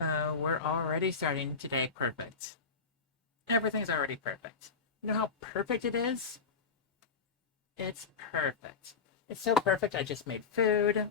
We're already starting today perfect. Everything's already perfect. You know how perfect it is? It's perfect. It's so perfect, I just made food.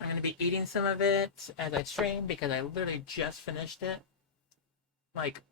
I'm going to be eating some of it as I stream because I literally just finished it. Like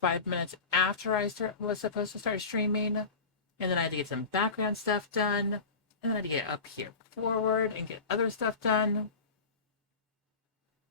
5 minutes after was supposed to start streaming. And then I had to get some background stuff done. And then I had to get up here forward and get other stuff done.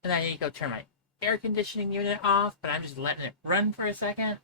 And I need to go turn my air conditioning unit off, but I'm just letting it run for a second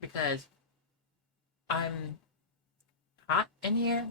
because I'm hot in here.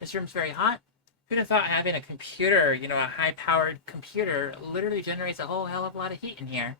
This room's very hot. Who'd have thought having a computer, a high powered computer, literally generates a whole hell of a lot of heat in here?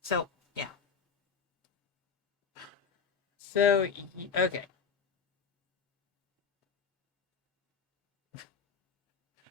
So, yeah. So, okay.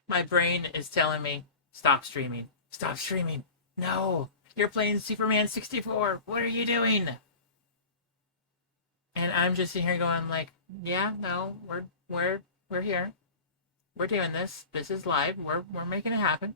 My brain is telling me, stop streaming. Stop streaming. No, you're playing Superman 64. What are you doing? And I'm just sitting here going like, yeah, no, we're here. We're doing this. This is live. We're making it happen.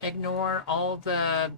Ignore all the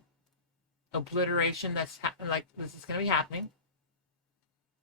obliteration that's like this is gonna be happening.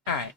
All right.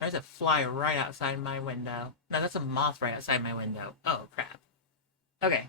There's a fly right outside my window. No, that's a moth right outside my window. Oh crap. Okay.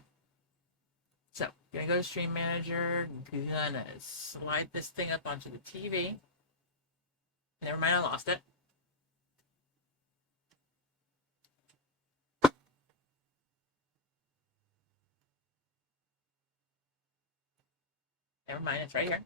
So gonna go to Stream Manager. Gonna slide this thing up onto the TV. Never mind, I lost it. Never mind, it's right here.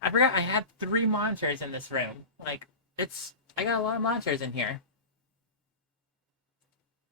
I forgot I had 3 monitors in this room. Like, I got a lot of monitors in here.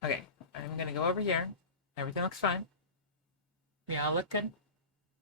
Okay, I'm gonna go over here. Everything looks fine. We all look good.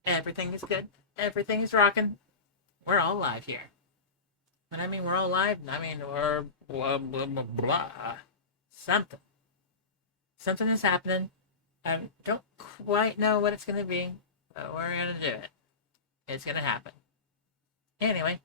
Everything is good. Everything is rocking. We're all live here. When I mean we're all live, I mean we're blah, blah, blah, blah. Something. Something is happening. I don't quite know what it's gonna be, but we're gonna do it. It's gonna happen. Anyway,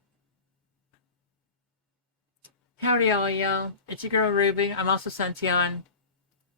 howdy all y'all. It's your girl Ruby. I'm also Suntion.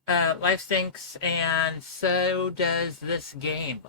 Life stinks, and so does this game.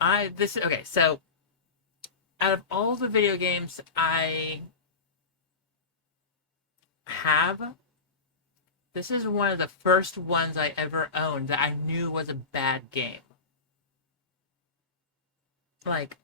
Okay. So out of all the video games I have, this is one of the first ones I ever owned that I knew was a bad game. Like,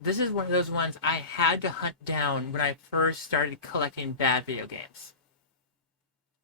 this is one of those ones I had to hunt down when I first started collecting bad video games.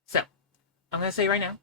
So, I'm going to say right now,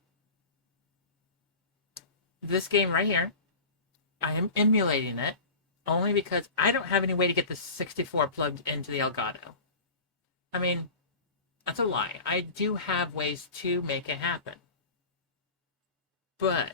this game right here, I am emulating it only because I don't have any way to get the 64 plugged into the Elgato. I mean, that's a lie. I do have ways to make it happen. But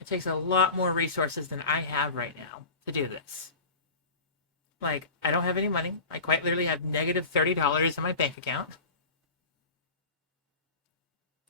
it takes a lot more resources than I have right now to do this. Like, I don't have any money. I quite literally have negative $30 in my bank account.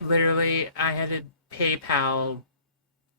Literally, I had to PayPal.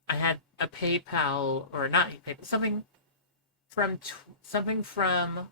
I had a PayPal, or not PayPal, something from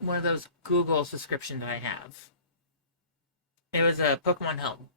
one of those Google subscriptions that I have. It was a Pokemon Home.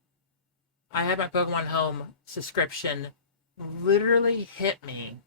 I had my Pokemon Home subscription literally hit me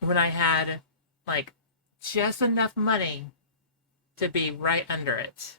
when I had like just enough money to be right under it.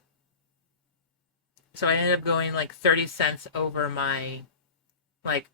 So I ended up going like 30 cents over my like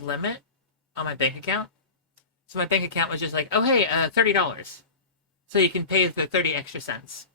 limit on my bank account. So my bank account was just like, oh hey, $30. So you can pay the 30 extra cents.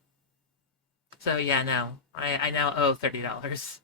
So yeah, no, I now owe $30,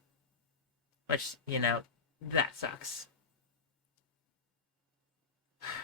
which that sucks.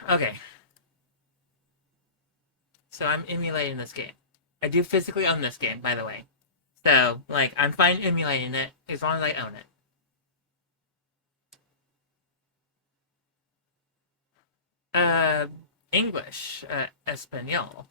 Okay, so I'm emulating this game. I do physically own this game, by the way. So like, I'm fine emulating it as long as I own it. Uh, English, Espanol.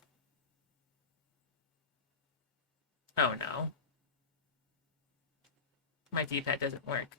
Oh no, my D-pad doesn't work.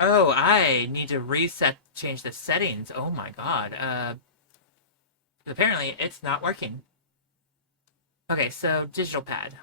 Oh, I need to change the settings. Oh my god. Apparently it's not working. Okay, so digital pad.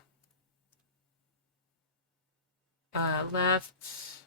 Left,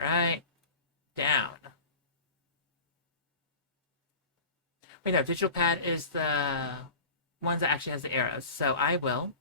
right, down. Wait, no, digital pad is the one that actually has the arrows. So I will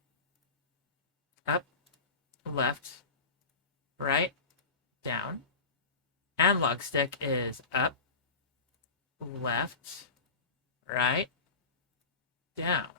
up, left, right, down. Analog stick is up, left, right, down.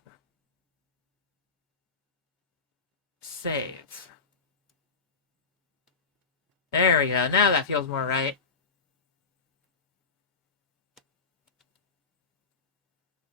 Save. There we go. Now that feels more right.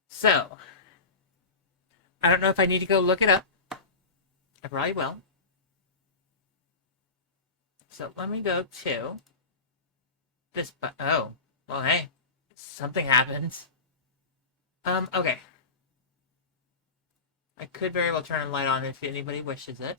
So, I don't know if I need to go look it up. I probably will. So let me go to this, oh, well, hey, something happened. Okay. I could very well turn a light on if anybody wishes it,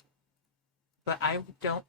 but I don't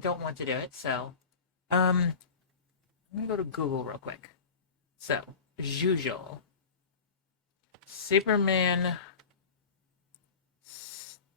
don't want to do it. So, let me go to Google real quick. So, Jujol, Superman,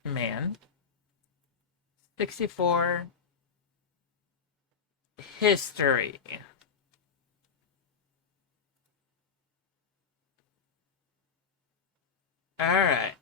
man, 64 history. All right.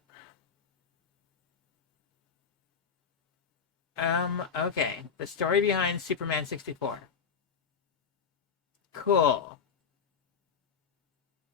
Okay. The story behind Superman 64. Cool.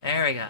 There we go.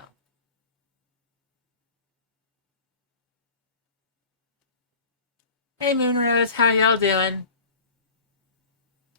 Hey Moonrose, how y'all doing?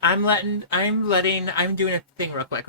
I'm doing a thing real quick.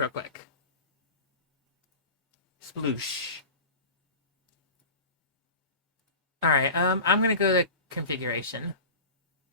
Sploosh. Alright, I'm gonna go to configuration.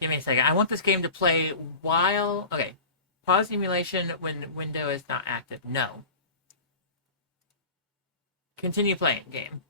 Give me a second. I want this game to play while... Okay. Pause emulation when window is not active. No. Continue playing game.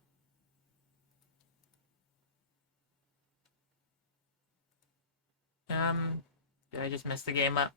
Did I just mess the game up?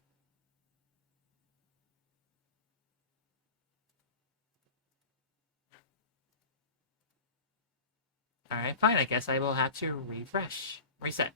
Alright, fine. I guess I will have to refresh. Reset.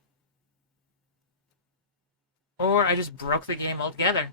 Or I just broke the game altogether.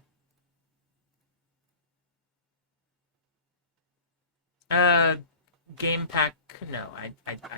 Game pack... No, I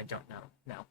don't know. No.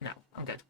No, I'm good.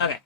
Okay.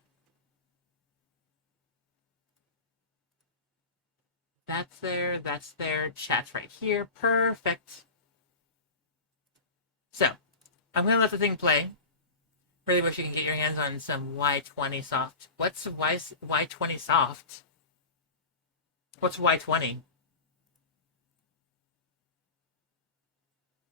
That's there. Chat's right here. Perfect. So, I'm gonna let the thing play. Really wish you can get your hands on some Y20 soft. What's Y20 soft? What's Y20?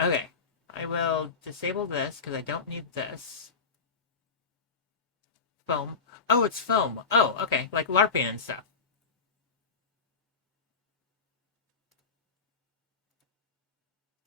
Okay. I will disable this because I don't need this. Foam. Oh, it's foam. Oh, okay. Like LARPing and stuff.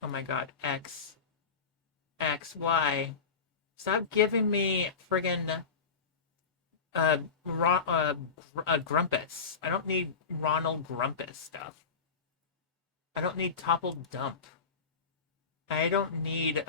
Oh my god. X. X. Y. Stop giving me friggin' Grumpus. I don't need Ronald Grumpus stuff. I don't need Topple Dump. I don't need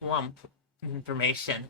Flump information.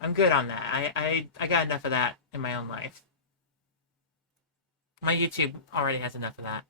I'm good on that. I got enough of that in my own life. My YouTube already has enough of that.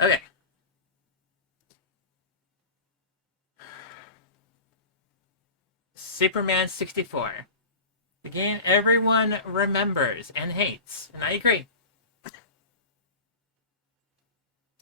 Okay. Superman 64. The game everyone remembers and hates. And I agree.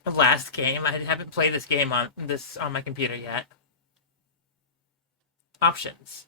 The last game. I haven't played this game on my computer yet. Options.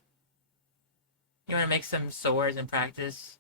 You want to make some swords and practice?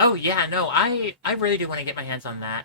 Oh yeah, no, I really do want to get my hands on that.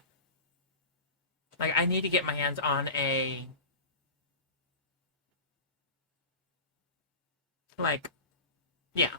Like I need to get my hands on a like yeah.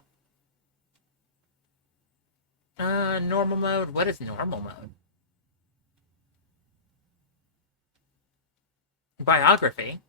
Normal mode. What is normal mode? Biography.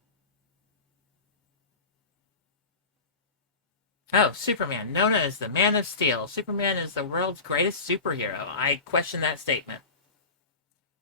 Oh, Superman, known as the Man of Steel. Superman is the world's greatest superhero. I question that statement.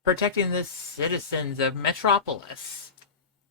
Protecting the citizens of Metropolis.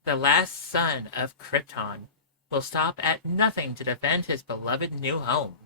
the last son of Krypton, will stop at nothing to defend his beloved new home.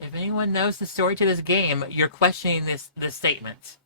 If anyone knows the story to this game, you're questioning this statement.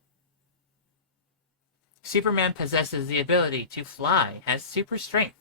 Superman possesses the ability to fly, has super strength,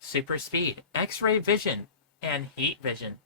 super speed, X-ray vision, and heat vision.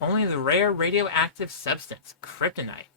Only the rare radioactive substance, kryptonite,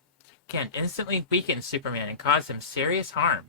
can instantly weaken Superman and cause him serious harm.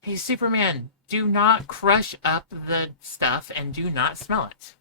Hey, Superman, do not crush up the stuff and do not smell it.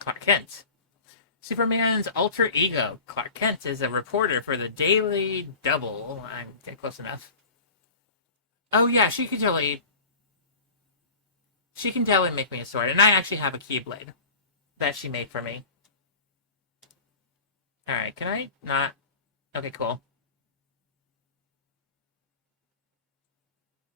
Clark Kent. Superman's alter ego, Clark Kent, is a reporter for the Daily Double. I'm getting close enough. Oh yeah, she can totally make me a sword, and I actually have a Keyblade that she made for me. Alright, can I not? Okay, cool.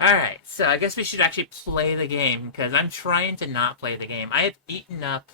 Alright, so I guess we should actually play the game, because I'm trying to not play the game. I have eaten up,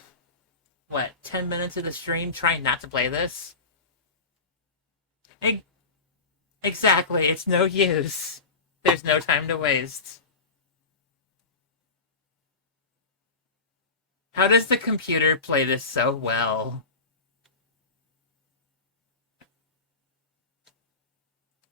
what, 10 minutes of the stream trying not to play this? Exactly, it's no use. There's no time to waste. How does the computer play this so well?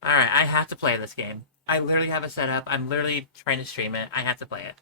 Alright, I have to play this game. I literally have it set up. I'm literally trying to stream it. I have to play it.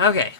Okay.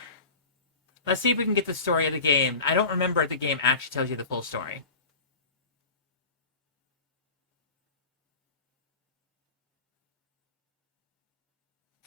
Let's see if we can get the story of the game. I don't remember if the game actually tells you the full story.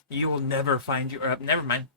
You will never find your... never mind.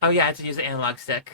Oh yeah, I have to use the analog stick.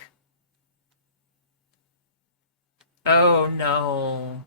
Oh no.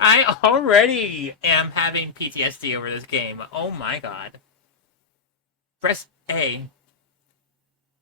I already am having PTSD over this game. Oh my god. Press A.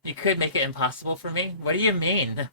You could make it impossible for me? What do you mean?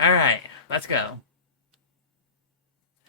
Alright, let's go.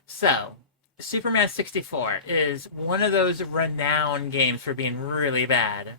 So, Superman 64 is one of those renowned games for being really bad.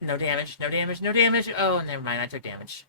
No damage, no damage, no damage. Oh, never mind, I took damage.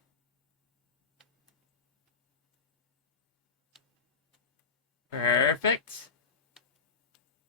Perfect.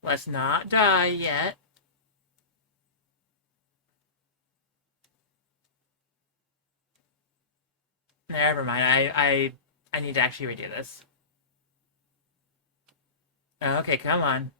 Let's not die yet. Never mind, I need to actually redo this. Okay, come on.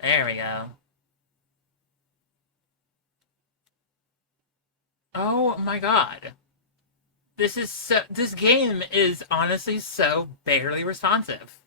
There we go. Oh my god. This game is honestly so barely responsive.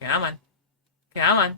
Come on. Come on.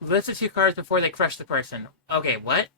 List the two cards before they crush the person. Okay, what?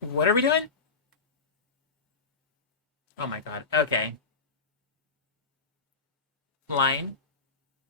What are we doing? Oh my god. Okay. Line.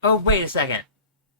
Oh, wait a second.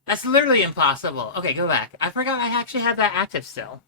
That's literally impossible. Okay, go back. I forgot I actually had that active still.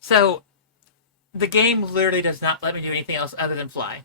So, the game literally does not let me do anything else other than fly.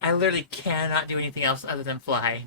I literally cannot do anything else other than fly.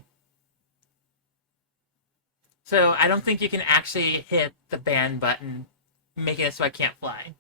So, I don't think you can actually hit the ban button, making it so I can't fly.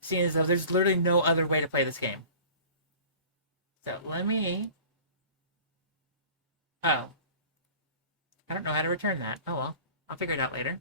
Seeing as though there's literally no other way to play this game. So, let me... Oh. I don't know how to return that. Oh well. I'll figure it out later.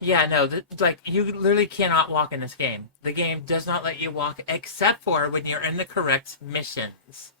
Yeah, no, like, you literally cannot walk in this game. The game does not let you walk except for when you're in the correct missions.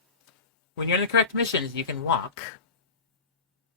When you're in the correct missions, you can walk.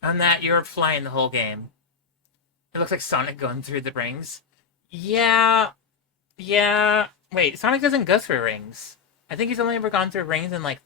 On that, you're flying the whole game. It looks like Sonic going through the rings. Yeah. Yeah. Wait, Sonic doesn't go through rings. I think he's only ever gone through rings in, like,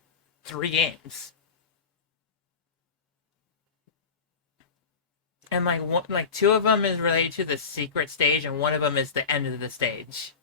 3 games. And like 2 of them is related to the secret stage, and 1 of them is the end of the stage.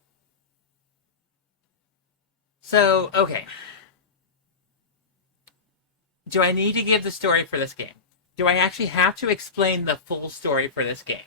So, okay. Do I need to give the story for this game? Do I actually have to explain the full story for this game?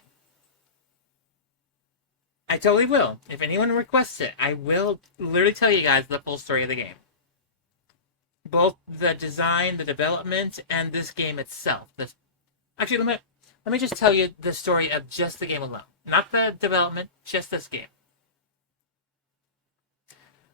I totally will. If anyone requests it, I will literally tell you guys the full story of the game. Both the design, the development, and this game itself. Actually, let me just tell you the story of just the game alone. Not the development, just this game.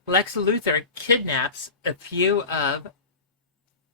Lex Luthor kidnaps a few of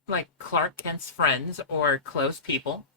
like Clark Kent's friends or close people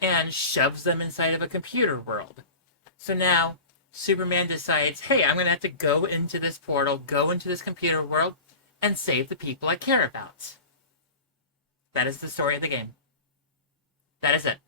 and shoves them inside of a computer world. So now Superman decides, hey, I'm going to have to go into this portal, go into this computer world, and save the people I care about. That is the story of the game. That is it.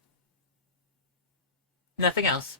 Nothing else.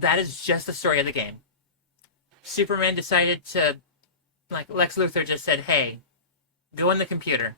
That is just the story of the game. Superman decided to, like, Lex Luthor just said, hey, go in the computer.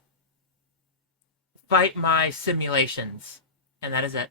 Fight my simulations. And that is it.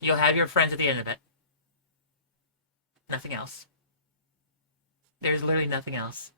You'll have your friends at the end of it. Nothing else. There's literally nothing else.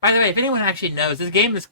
By the way, if anyone actually knows, this game is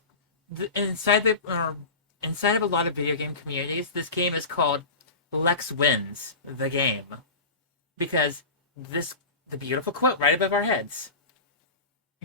inside of a lot of video game communities. This game is called Lex Wins the Game because the beautiful quote right above our heads.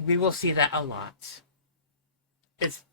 We will see that a lot. It's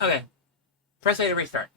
okay. Press A to restart.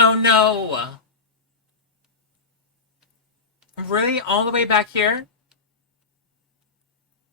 Oh no! Really? All the way back here?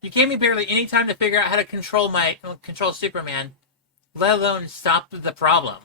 You gave me barely any time to figure out how to control Superman, let alone stop the problem.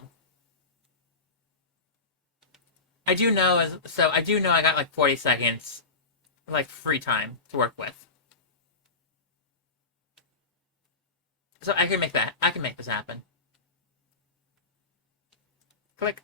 I do know I got like 40 seconds like free time to work with. So I can make that. I can make this happen. Click.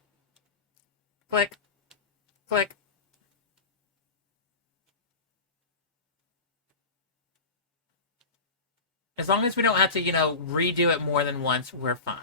Click. Click. As long as we don't have to, redo it more than once, we're fine.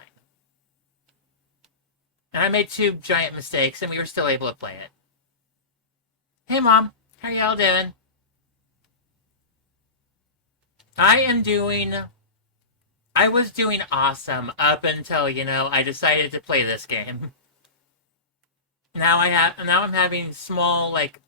And I made 2 giant mistakes, and we were still able to play it. Hey, Mom. How y'all doing? I was doing awesome up until, I decided to play this game. Now I'm having small, like,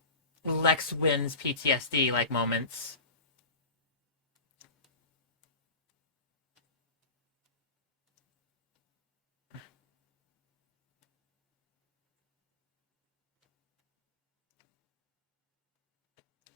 Lex wins PTSD, like, moments.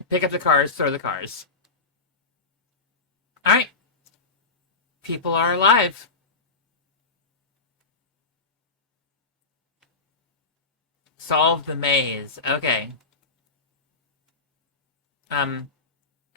Pick up the cars, throw the cars. Alright. People are alive. Solve the maze. Okay. How do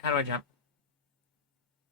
I jump?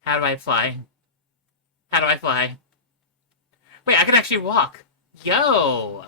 How do I fly? How do I fly? Wait, I can actually walk. Yo!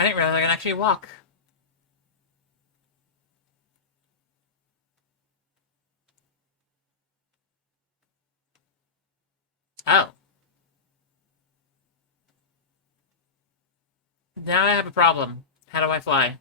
I didn't realize I can actually walk. Oh. Now I have a problem. How do I fly?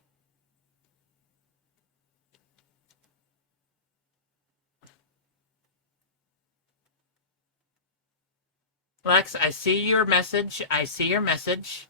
Lex, I see your message. I see your message.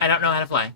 I don't know how to fly.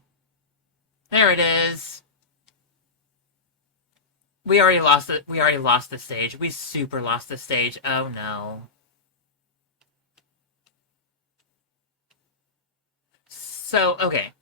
There it is. We already lost it. We already lost the stage. We super lost the stage. Oh no. So, okay.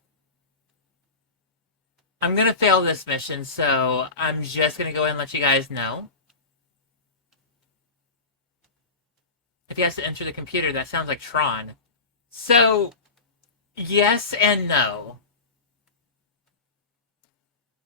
I'm gonna fail this mission, so I'm just gonna go ahead and let you guys know. If he has to enter the computer, that sounds like Tron. So, yes and no.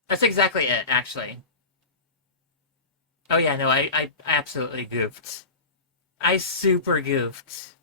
That's exactly it, actually. Oh yeah, no, I absolutely goofed. I super goofed.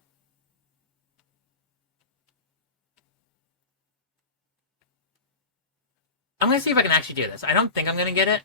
I'm gonna see if I can actually do this. I don't think I'm gonna get it.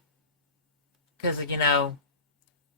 Because,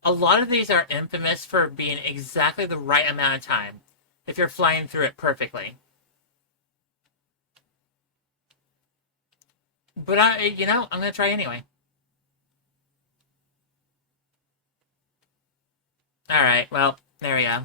a lot of these are infamous for being exactly the right amount of time if you're flying through it perfectly. But I'm gonna try anyway. All right, well, there we go.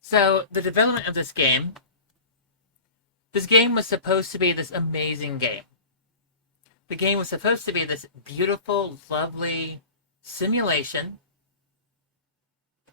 So the development of this game was supposed to be this amazing game. The game was supposed to be this beautiful, lovely simulation.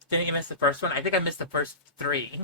Didn't you miss the first one? I think I missed the first three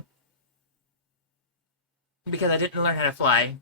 because I didn't learn how to fly.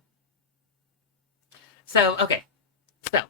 So, okay. So,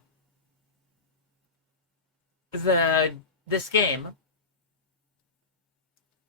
this game,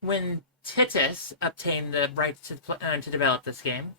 when Titus obtained the rights to develop this game,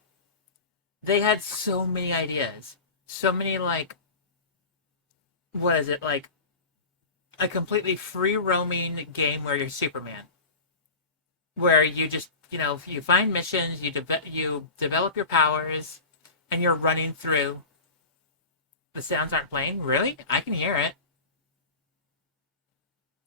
they had so many ideas. So many, like, what is it? Like, a completely free roaming game where you're Superman. Where you just, you find missions, you develop your powers, and you're running through. The sounds aren't playing? Really? I can hear it.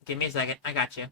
Give me a second. I got you.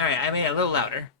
Alright, I made it a little louder.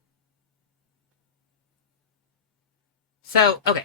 So, okay.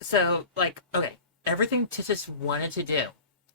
So, like, okay. Everything Titus wanted to do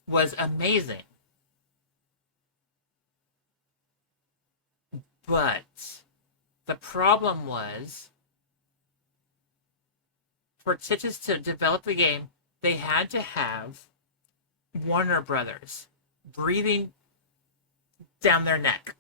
was amazing. But the problem was, for Titus to develop the game, they had to have Warner Brothers breathing down their neck.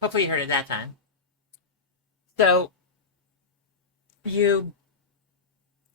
Hopefully you heard it that time. So you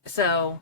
so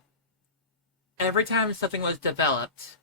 every time something was developed,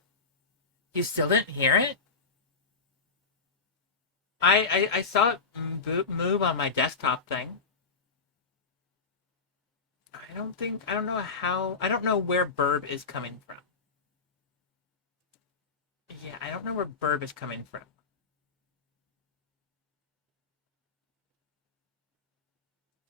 you still didn't hear it. I saw it move on my desktop thing. I don't know how, I don't know where Burb is coming from. Yeah, I don't know where Burb is coming from.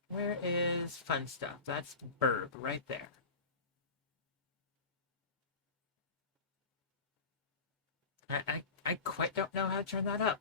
Where is fun stuff? That's Burb right there. I quite don't know how to turn that up.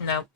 No.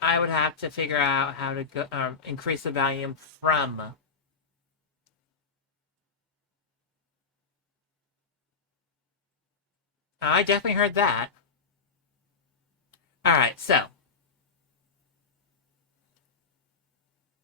I would have to figure out how to increase the volume from. I definitely heard that. All right, so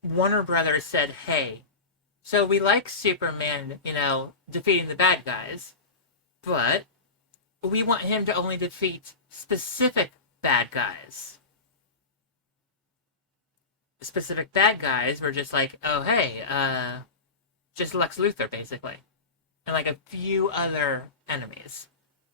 Warner Brothers said, "Hey, so we like Superman, defeating the bad guys, but we want him to only defeat specific bad guys. Specific bad guys were just like, oh hey, just Lex Luthor basically, and like a few other enemies.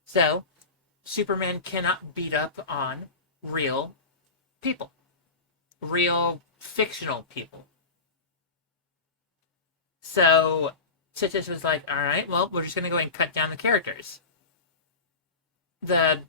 So Superman cannot beat up on real people, real fictional people. So Titus was like, all right, well, we're just gonna go and cut down the characters. The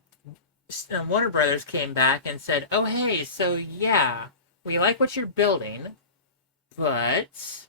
Warner Brothers came back and said, oh hey, so yeah, we like what you're building, but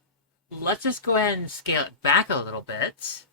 let's just go ahead and scale it back a little bit.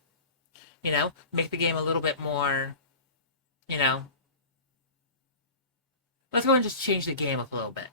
Make the game a little bit more, you know, let's go and just change the game up a little bit.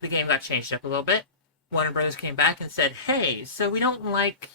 The game got changed up a little bit. Warner Brothers came back and said, hey, so we don't like,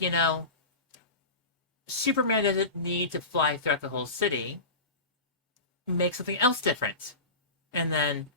Superman doesn't need to fly throughout the whole city. Make something else different. And then,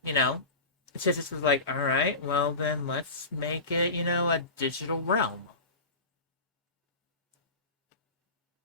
Titus was like, all right, well then let's make it, a digital realm.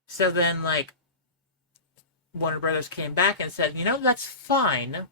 So then, like, Warner Brothers came back and said, that's fine,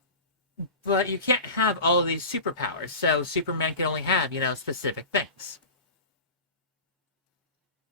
but you can't have all of these superpowers. So Superman can only have, specific things.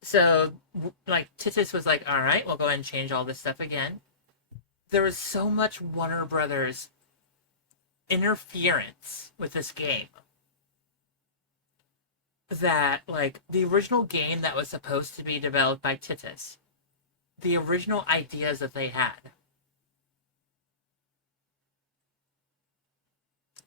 So, like, Titus was like, all right, we'll go ahead and change all this stuff again. There was so much Warner Brothers interference with this game that, like, the original game that was supposed to be developed by Titus, the original ideas that they had,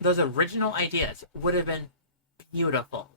those original ideas would have been beautiful.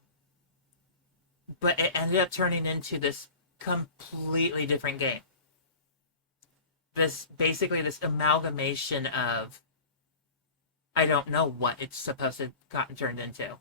But it ended up turning into this completely different game. This basically this amalgamation of I don't know what it's supposed to got turned into.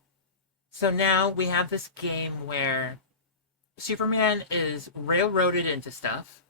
So now we have this game where Superman is railroaded into stuff.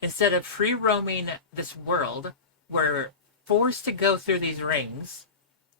Instead of free roaming this world, we're forced to go through these rings.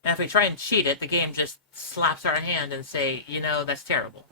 And if we try and cheat it, the game just slaps our hand and say, that's terrible.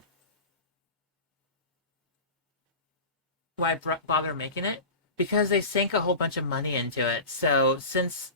Why bother making it? Because they sank a whole bunch of money into it. So since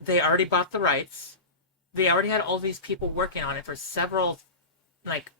they already bought the rights, they already had all these people working on it for several, like,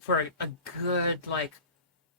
for a good, like,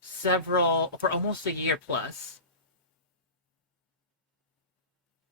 for almost a year plus.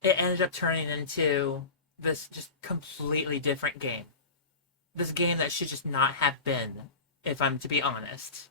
It ended up turning into this just completely different game. This game that should just not have been, if I'm to be honest.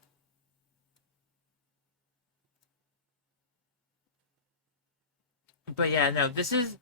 But yeah, no, this is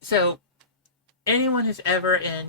so anyone who's ever in,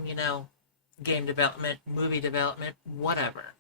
game development, movie development, whatever.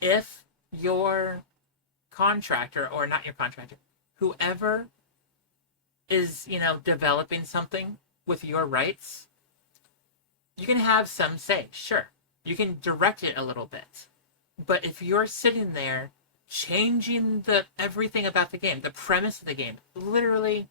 If your contractor, or not your contractor, whoever is, developing something with your rights, you can have some say, sure. You can direct it a little bit. But if you're sitting there changing everything about the game, the premise of the game, literally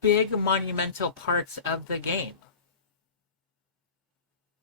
big monumental parts of the game,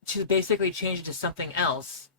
to basically change it to something else,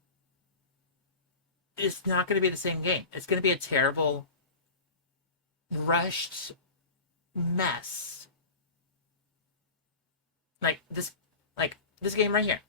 it's not going to be the same game. It's going to be a terrible, rushed mess. Like this game right here.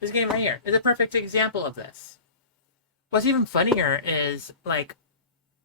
This game right here is a perfect example of this. What's even funnier is, like,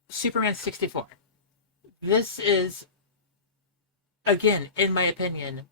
Superman 64. This is, again, in my opinion,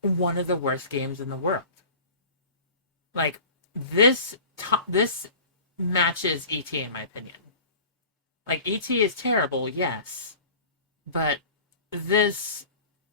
one of the worst games in the world. Like, this matches E.T. in my opinion. Like, E.T. is terrible, yes, but this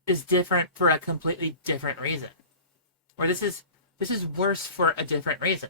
is different for a completely different reason. Or this is worse for a different reason.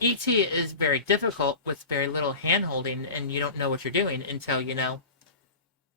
E.T. is very difficult with very little hand-holding, and you don't know what you're doing until,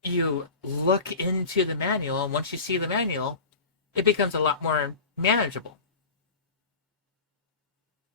you look into the manual, and once you see the manual, it becomes a lot more manageable.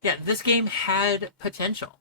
Yeah, this game had potential.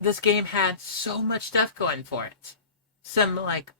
This game had so much stuff going for it. Some, like,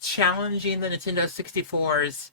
challenging the Nintendo 64's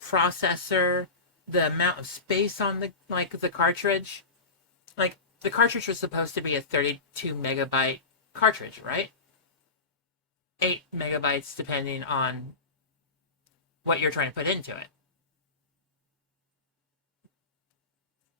processor, the amount of space on the cartridge. Like, the cartridge was supposed to be a 32 megabyte cartridge, right? 8 megabytes depending on what you're trying to put into it.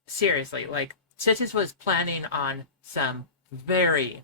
Seriously, like, Titus was planning on some very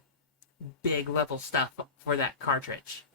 big level stuff for that cartridge.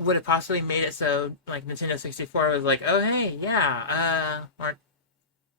Would it possibly made it so, like, Nintendo 64 was like, oh hey, yeah, or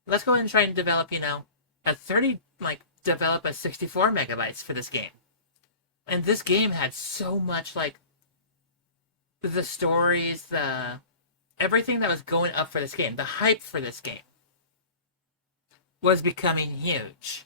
let's go ahead and try and develop, develop a 64 megabytes for this game. And this game had so much, like, the stories, everything that was going up for this game, the hype for this game, was becoming huge.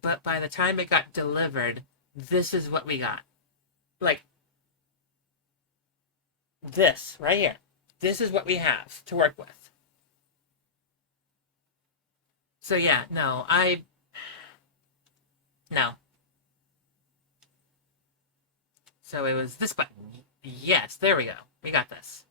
But by the time it got delivered, this is what we got. Like, this, right here. This is what we have to work with. So yeah, no. So it was this button. Yes, there we go. We got this.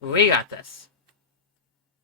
We got this.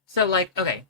So, like, okay.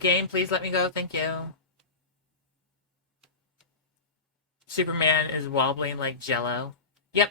Game, please let me go. Thank you. Superman is wobbling like Jello. Yep.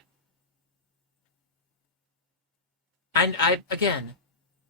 And again,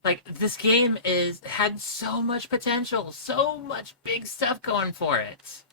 like, this game had so much potential, so much big stuff going for it.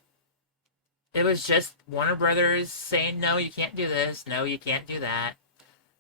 It was just Warner Brothers saying, no, you can't do this, no, you can't do that.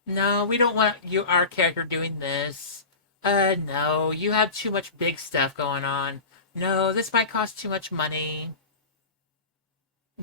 No, we don't want our character doing this. No, you have too much big stuff going on. No, this might cost too much money.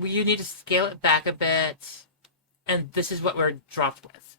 You need to scale it back a bit. And this is what we're dropped with.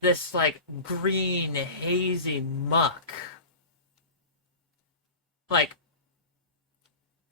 This, like, green, hazy muck. Like,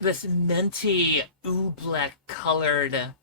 this minty, oobleck colored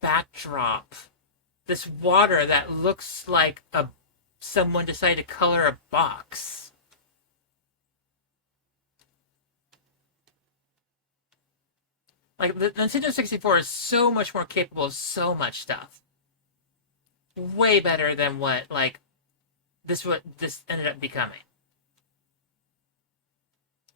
backdrop. This water that looks like someone decided to color a box. Like, the Nintendo 64 is so much more capable of so much stuff. Way better than what this ended up becoming.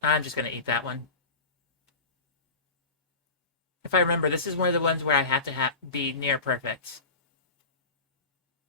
I'm just gonna eat that one. If I remember, this is one of the ones where I have to be near perfect.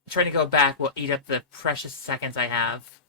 Trying to go back will eat up the precious seconds I have.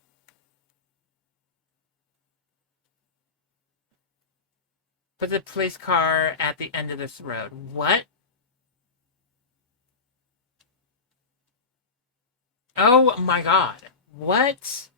Put the police car at the end of this road. What? Oh my god. What?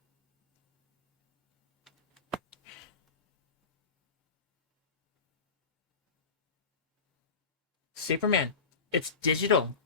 Superman, it's digital.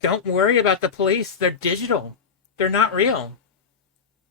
Don't worry about the police. They're digital. They're not real.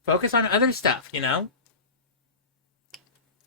Focus on other stuff, you know?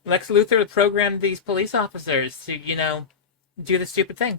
Lex Luthor programmed these police officers to, do the stupid thing.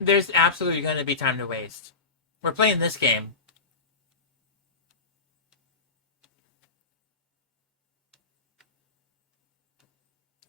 There's absolutely going to be time to waste. We're playing this game.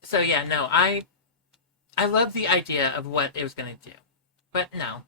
So yeah, no, I love the idea of what it was going to do. But no.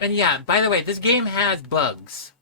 And yeah, by the way, this game has bugs.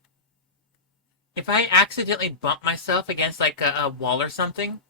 If I accidentally bump myself against like a wall or something,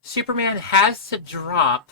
Superman has to drop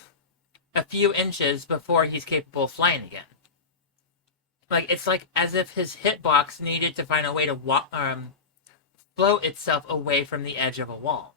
a few inches before he's capable of flying again. Like it's like as if his hitbox needed to find a way to float itself away from the edge of a wall,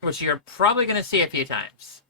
which you're probably going to see a few times.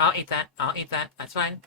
I'll eat that. I'll eat that. That's fine.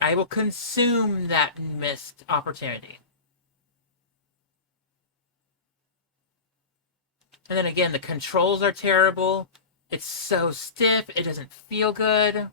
I will consume that missed opportunity. And then again, the controls are terrible. It's so stiff. It doesn't feel good.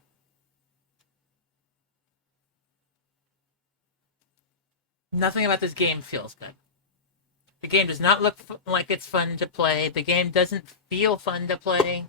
Nothing about this game feels good. The game does not look like it's fun to play. The game doesn't feel fun to play.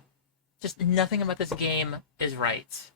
Just nothing about this game is right.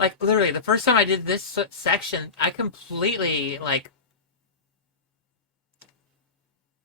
Like, literally, the first time I did this section, I completely, like,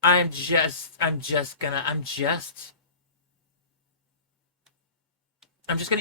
I'm just gonna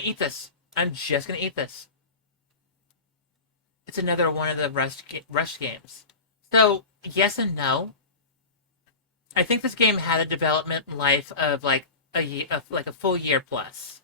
eat this. I'm just gonna eat this. It's another one of the rush games. So, yes and no. I think this game had a development life of like a full year plus.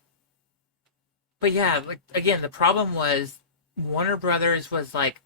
But yeah, like again, the problem was Warner Brothers was like,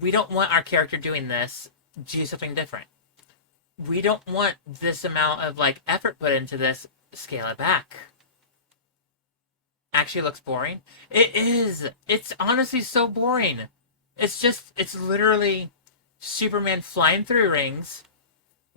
we don't want our character doing this. Do something different. We don't want this amount of like effort put into this. Scale it back. Actually looks boring. It is. It's honestly so boring. It's literally Superman flying through rings,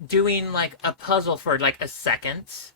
doing like a puzzle for like a second,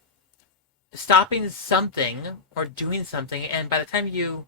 stopping something or doing something, and by the time you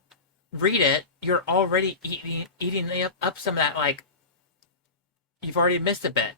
read it, you're already eating up some of that, like, you've already missed a bit.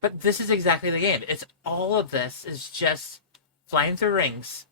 But this is exactly the game. It's all of this is just flying through rings.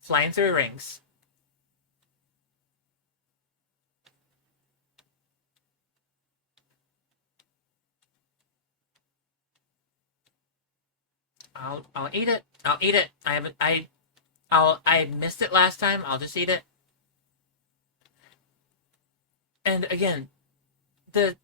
Flying through rings. I'll eat it. I'll eat it. I haven't I missed it last time. I'll just eat it. And again, the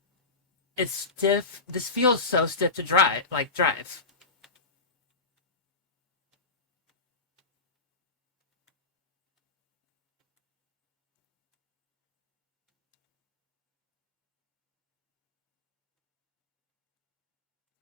it's stiff. This feels so stiff to drive, like drive.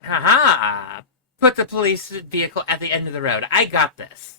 Haha! Put the police vehicle at the end of the road. I got this.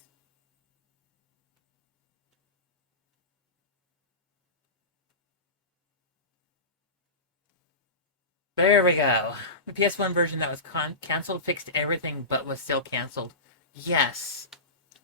There we go. The PS1 version that was canceled fixed everything but was still canceled. Yes.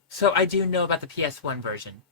So I do know about the PS1 version.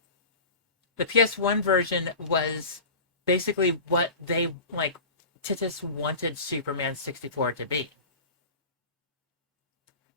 The PS1 version was basically what they, like, Titus wanted Superman 64 to be.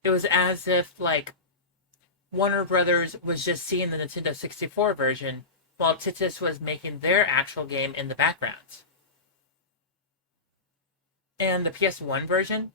It was as if, like, Warner Brothers was just seeing the Nintendo 64 version while Titus was making their actual game in the background. And the PS1 version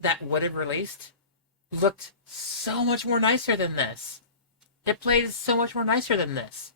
that would have released looked so much more nicer than this. It plays so much more nicer than this.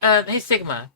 Hey Sigma,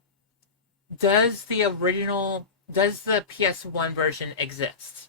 does the PS1 version exist?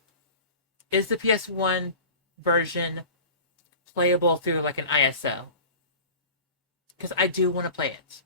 Is the PS1 version playable through like an ISO? Because I do want to play it.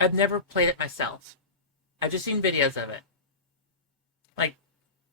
I've never played it myself. I've just seen videos of it. Like,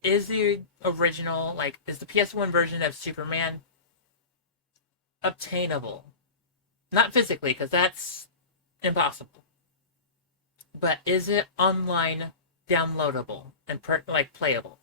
is the original, like, is the PS1 version of Superman obtainable? Not physically, because that's impossible. But is it online downloadable and, like, playable?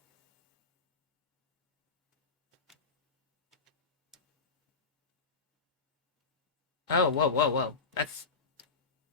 Oh, whoa, whoa, whoa. That's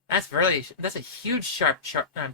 a huge sharp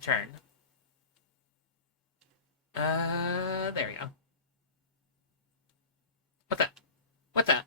turn. There we go. What the? What the?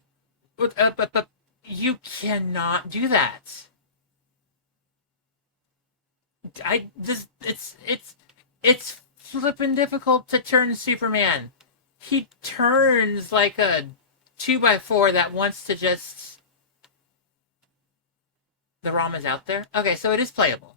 But you cannot do that. It's flippin' difficult to turn Superman. He turns like a 2x4 that wants to just. The ROM is out there? Okay, so it is playable.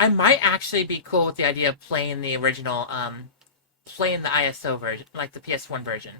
I might actually be cool with the idea of playing the original, playing the ISO version, like the PS1 version.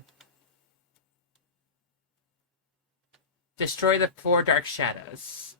Destroy the 4 Dark Shadows.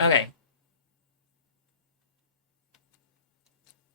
Okay.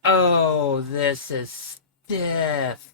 Oh, this is stiff.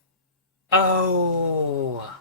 Oh.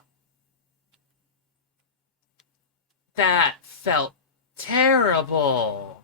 That felt terrible.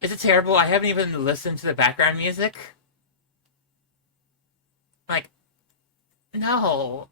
Is it terrible? I haven't even listened to the background music. Like, no.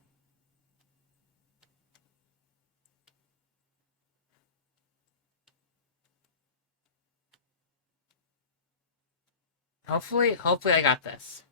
Hopefully I got this.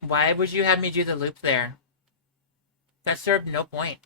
Why would you have me do the loop there? That served no point.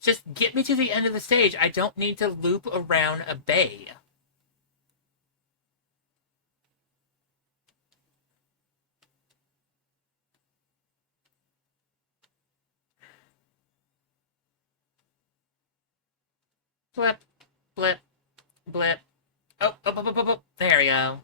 Just get me to the end of the stage. I don't need to loop around a bay. Blip, blip, blip. Oh, oh, oh, oh, oh, oh. There we go.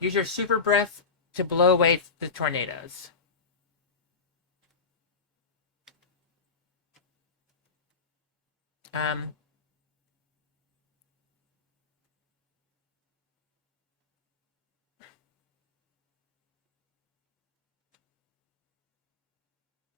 Use your super breath to blow away the tornadoes. Um,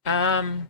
um,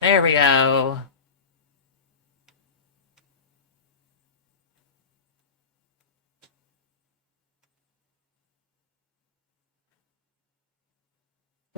there we go.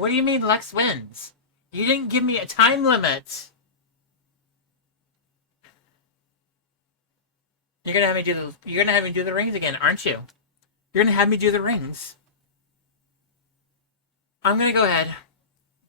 What do you mean Lex wins? You didn't give me a time limit. You're gonna have me do the rings again, aren't you? You're gonna have me do the rings. I'm gonna go ahead,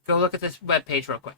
go look at this web page real quick.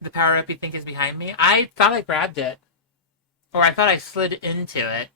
The power up you think is behind me? I thought I grabbed it, or I thought I slid into it.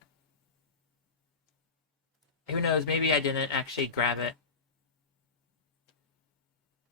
Who knows? Maybe I didn't actually grab it.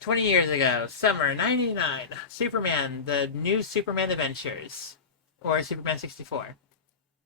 20 years ago, summer '99, Superman, the new Superman Adventures, or Superman 64.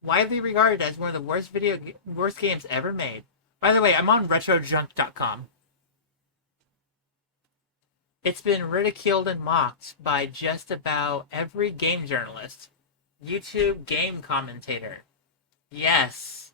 Widely regarded as one of the worst games ever made. By the way, I'm on RetroJunk.com. It's been ridiculed and mocked by just about every game journalist. YouTube game commentator. Yes.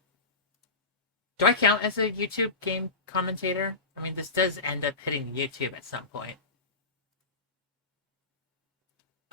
Do I count as a YouTube game commentator? I mean, this does end up hitting YouTube at some point.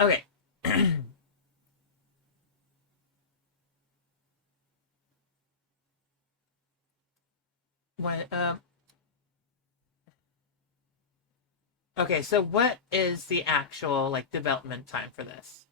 Okay. What, okay, so what is the actual, like, development time for this?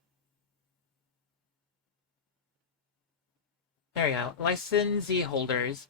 There you go. Licensee holders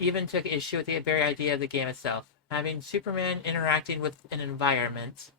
even took issue with the very idea of the game itself, having Superman interacting with an environment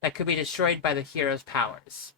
that could be destroyed by the hero's powers.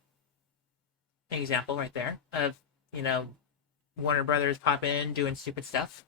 An example right there of, Warner Brothers popping in, doing stupid stuff.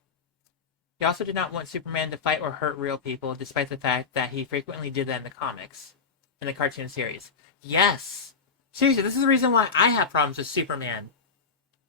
He also did not want Superman to fight or hurt real people, despite the fact that he frequently did that in the comics, in the cartoon series. Yes! Seriously, this is the reason why I have problems with Superman.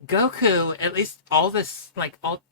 Goku, at least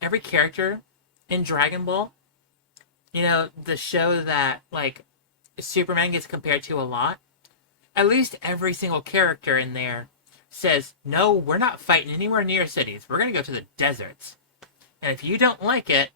every character in Dragon Ball, the show that, Superman gets compared to a lot, at least every single character in there says, no, we're not fighting anywhere near cities. We're going to go to the deserts. And if you don't like it,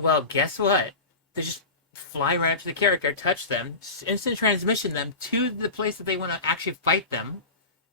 well, guess what? They just fly right up to the character, touch them, instant transmission them to the place that they want to actually fight them,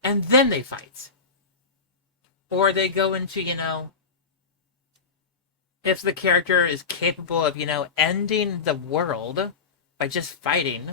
and then they fight. Or they go into, if the character is capable of, ending the world by just fighting,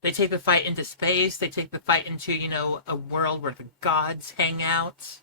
they take the fight into space, they take the fight into, a world where the gods hang out.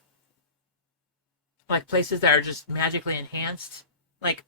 Like, places that are just magically enhanced. Like,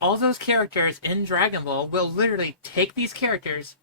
all those characters in Dragon Ball will literally take these characters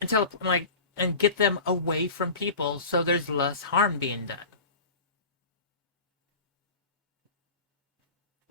and get them away from people so there's less harm being done.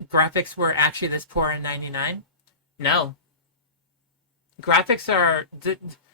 Graphics were actually this poor in '99? No. Graphics are...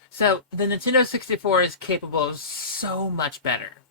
So, the Nintendo 64 is capable of so much better.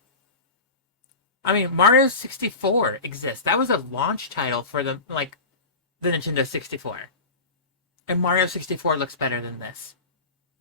I mean, Mario 64 exists. That was a launch title for the Nintendo 64. And Mario 64 looks better than this.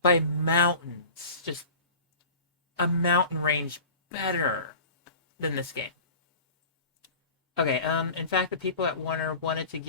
By mountains. Just a mountain range better than this game. Okay, in fact, the people at Warner wanted the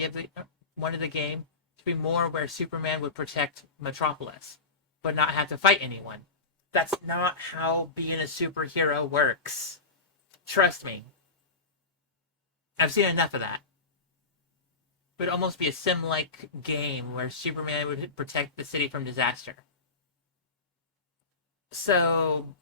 game to be more where Superman would protect Metropolis, but not have to fight anyone. That's not how being a superhero works. Trust me. I've seen enough of that. It would almost be a sim-like game where Superman would protect the city from disaster. So,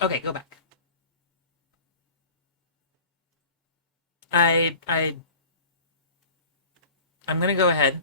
okay, go back. I'm gonna go ahead,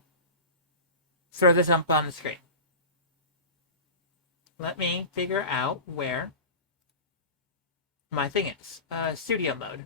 throw this up on the screen. Let me figure out where my thing is. Studio mode.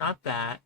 Not that.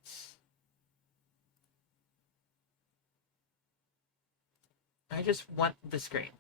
I just want the screen.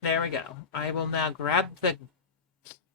There we go. I will now grab the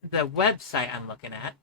website I'm looking at,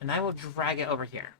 and I will drag it over here.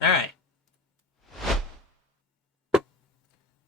Alright.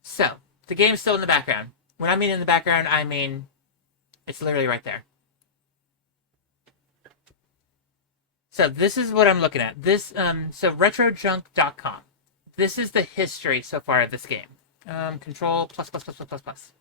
So, the game's still in the background. When I mean in the background, I mean it's literally right there. So this is what I'm looking at. This, so RetroJunk.com. This is the history so far of this game. Control plus plus plus plus plus plus.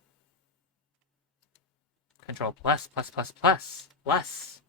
Control plus plus plus plus plus.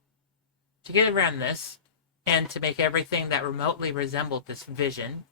To get around this, and to make everything that remotely resembled this vision,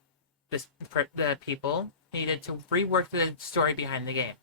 the people, needed to rework the story behind the game.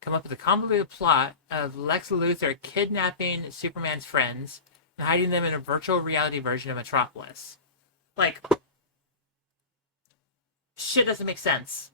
Come up with a convoluted plot of Lex Luthor kidnapping Superman's friends and hiding them in a virtual reality version of Metropolis. Like, shit doesn't make sense.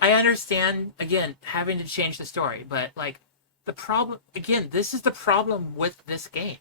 I understand, again, having to change the story, but, like, the problem, again, this is the problem with this game.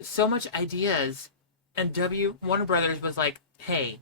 So much ideas, and Warner Brothers was like, hey,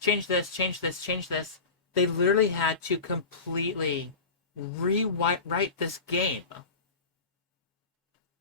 change this, change this, change this. They literally had to completely rewrite this game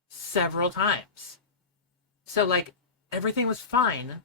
several times. So, like, everything was fine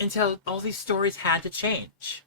until all these stories had to change.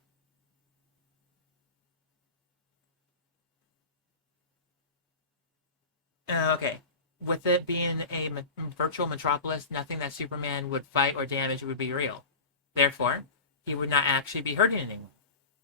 Okay. With it being a virtual metropolis, nothing that Superman would fight or damage would be real. Therefore, he would not actually be hurting anyone.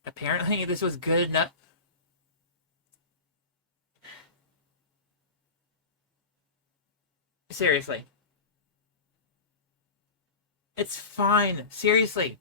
Apparently, this was good enough. Seriously. It's fine. Seriously.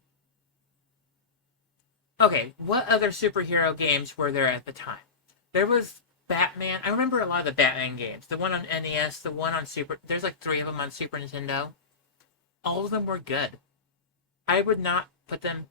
Okay, what other superhero games were there at the time? There was Batman. I remember a lot of the Batman games. The one on NES, the one on Super. There's like 3 of them on Super Nintendo. All of them were good. I would not put them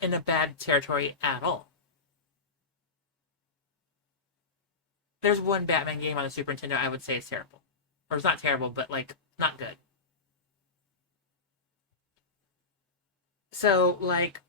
in a bad territory at all. There's one Batman game on the Super Nintendo I would say is terrible. Or it's not terrible, but like, not good. So, like,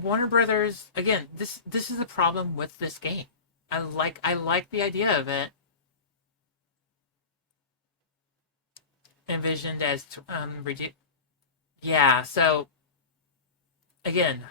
Warner Brothers, again, this is a problem with this game. I like the idea of it envisioned as yeah. So again,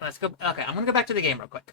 let's go. Okay, I'm gonna go back to the game real quick.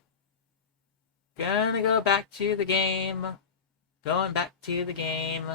Gonna go back to the game. Going back to the game.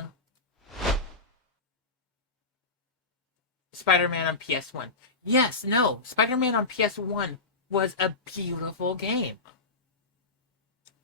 Spider-Man on PS1. Yes, no. Spider-Man on PS1 was a beautiful game.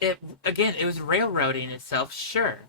It was railroading itself, sure,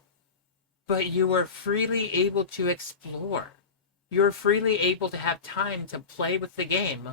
but you were freely able to explore. You were freely able to have time to play with the game.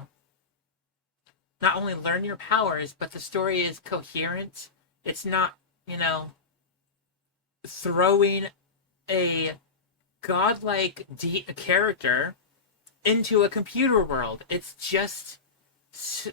Not only learn your powers, but the story is coherent. It's not, you know, throwing a godlike character into a computer world. It's just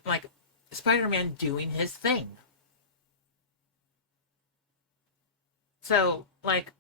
like Spider-Man doing his thing. So, like,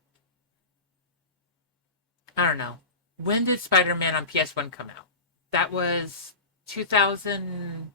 I don't know. When did Spider-Man on PS1 come out? That was 2000.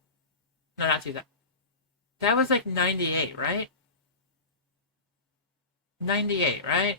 No, not 2000. That was like 98, right? 98, right?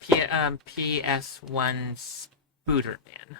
PS1 Spooderman.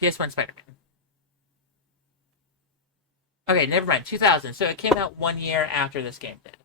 PS1 Spider-Man. Okay, never mind. 2000. So it came out 1 year after this game did.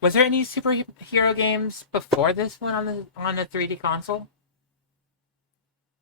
Was there any superhero games before this one on the 3D console?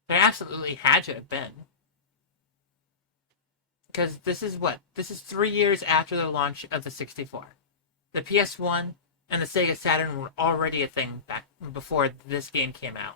There absolutely had to have been. Because this is what? This is 3 years after the launch of the 64. The PS1 and the Sega Saturn were already a thing back before this game came out.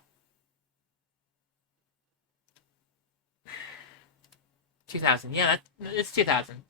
2000. Yeah, it's 2000.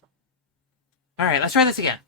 All right, let's try this again.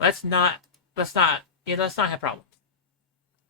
Let's not. Let's not have problems.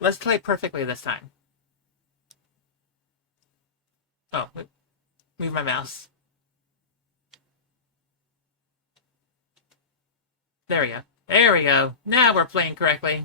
Let's play perfectly this time. Oh, move my mouse. There we go. There we go. Now we're playing correctly.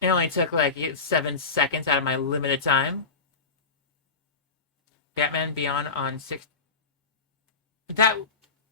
It only took like 7 seconds out of my limited time. Batman Beyond on 6. That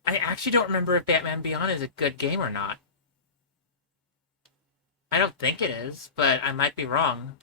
I actually don't remember if Batman Beyond is a good game or not. I don't think it is, but I might be wrong.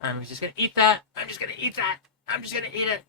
I'm just gonna eat that. I'm just gonna eat that. I'm just gonna eat it.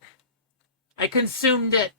I consumed it.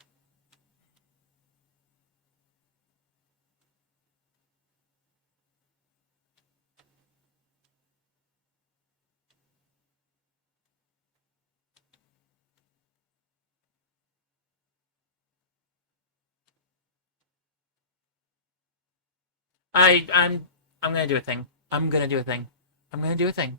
I'm gonna do a thing. I'm gonna do a thing. I'm gonna do a thing.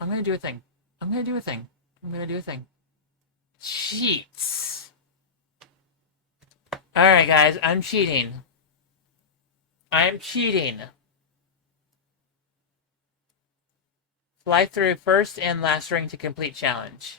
I'm gonna do a thing. I'm gonna do a thing. I'm gonna do a thing. Cheats. Alright, guys, I'm cheating. I'm cheating. Fly through first and last ring to complete challenge.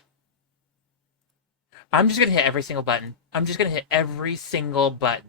I'm just gonna hit every single button. I'm just gonna hit every single button.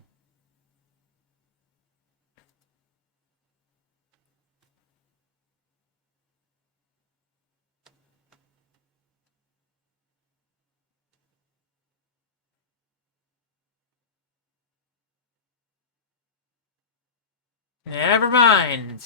Never mind.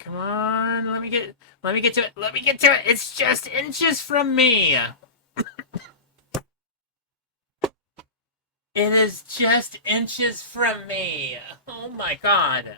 Come on, let me get to it. Let me get to it. It's just inches from me. It is just inches from me. Oh my god.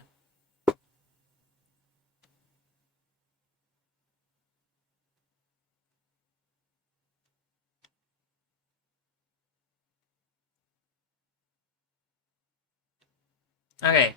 Okay.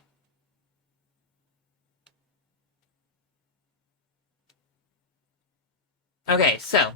Okay, so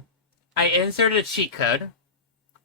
I inserted a cheat code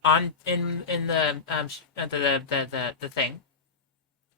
on in the thing,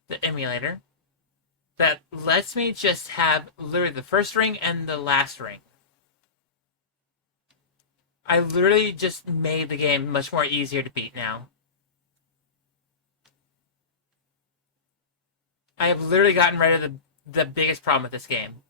the emulator that lets me just have literally the first ring and the last ring. I literally just made the game much more easier to beat now. I have literally gotten rid of the biggest problem with this game.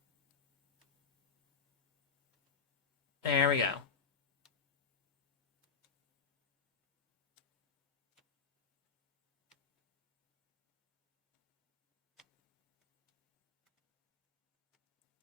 There we go.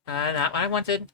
Not what I wanted.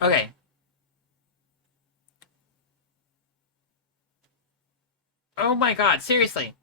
Okay. Oh my god, seriously.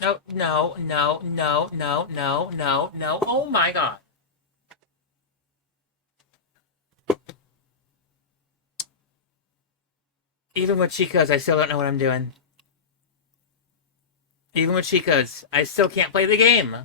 No, no, no, no, no, no, no, no. Oh my god. Even with Chico's, I still don't know what I'm doing. Even with Chico's, I still can't play the game.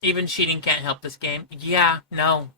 Even cheating can't help this game. Yeah, no.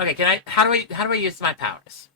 Okay, how do I use my powers?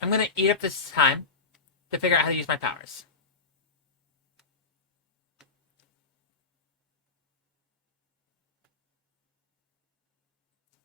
I'm gonna eat up this time to figure out how to use my powers.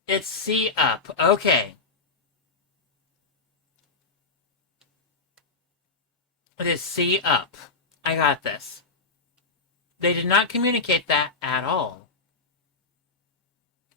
It's C up. Okay. It is C up. I got this. They did not communicate that at all.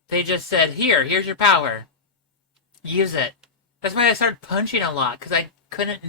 They just said, here's your power. Use it. That's why I started punching a lot, because I didn't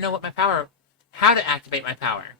know what my power, how to activate my power.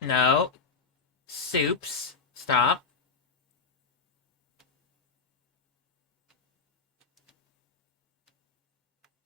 No. Soups. Stop.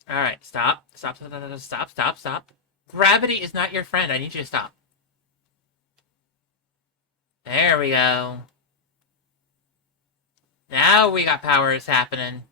Alright, stop. Stop, stop, stop, stop, stop, stop. Gravity is not your friend. I need you to stop. There we go. Now we got powers happening.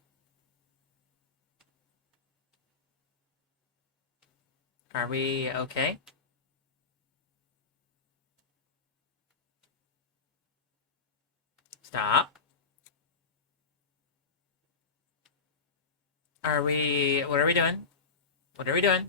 Are we okay? Stop. What are we doing? What are we doing?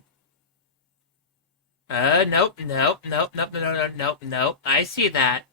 Nope, nope, nope, nope, no, no, no, nope, nope. I see that.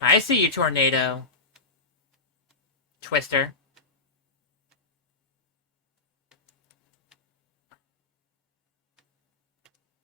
I see you, tornado. Twister.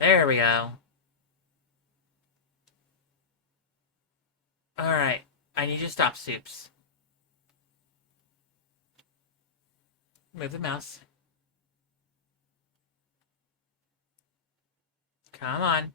There we go. Alright. I need you to stop, Soups. Move the mouse. Come on.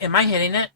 Am I hitting it?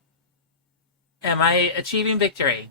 Am I achieving victory?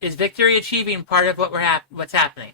Is victory achieving part of what's happening?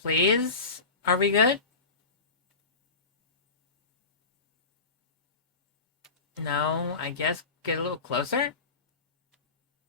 Please? Are we good? No, I guess get a little closer?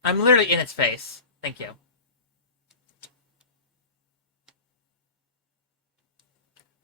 I'm literally in its face. Thank you.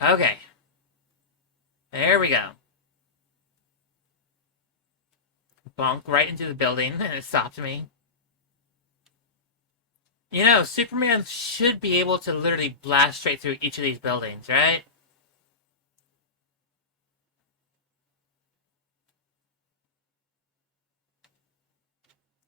Okay. There we go. Bonk right into the building, and it stopped me. You know, Superman should be able to literally blast straight through each of these buildings, right?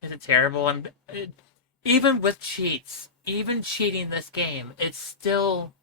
Is it terrible? Even with cheats, even cheating this game, it's still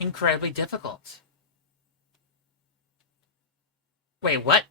incredibly difficult. Wait, what?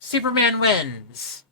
Superman wins.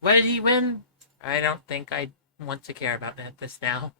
What did he win? I don't think I want to care about this now.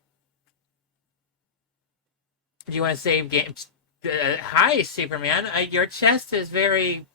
Do you want to save games? Hi, Superman. Your chest is very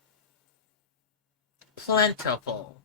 plentiful.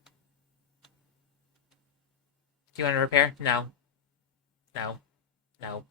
Do you want to repair? No. No. No.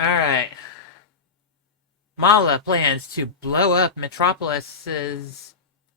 Alright. Mala plans to blow up Metropolis's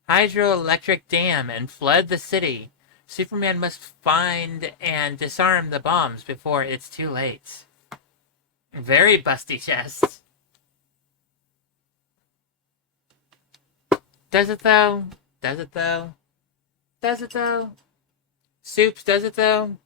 hydroelectric dam and flood the city. Superman must find and disarm the bombs before it's too late. Very busty chest. Does it though? Does it though? Does it though? Soups, does it though?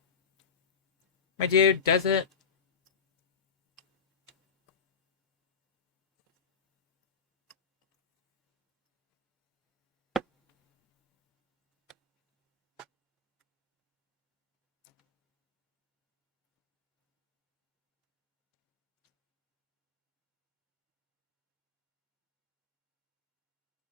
My dude, does it?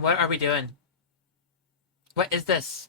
What are we doing? What is this?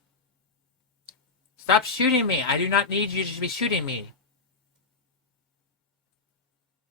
Stop shooting me. I do not need you to be shooting me.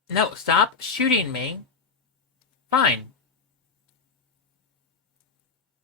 No, stop shooting me. Fine.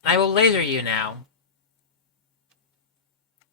I will laser you now.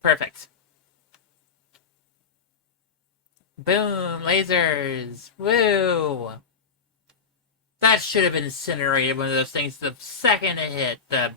Perfect. Boom, lasers. Woo. That should have incinerated one of those things the second it hit the...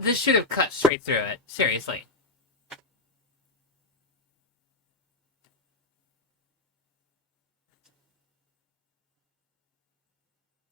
This should have cut straight through it. Seriously.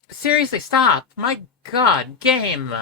Seriously, stop. My god, game.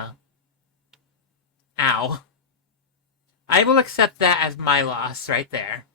Ow. I will accept that as my loss right there.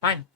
Fine.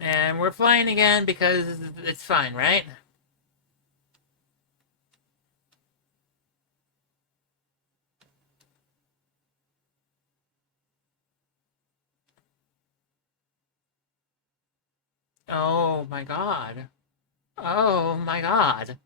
And we're flying again because it's fine, right? Oh my god. Oh my god.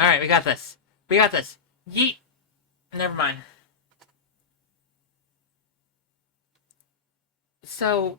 Alright, we got this. We got this. Yeet. Never mind. So,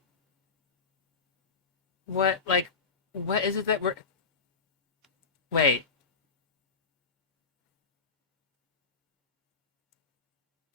what is it that we're. Wait.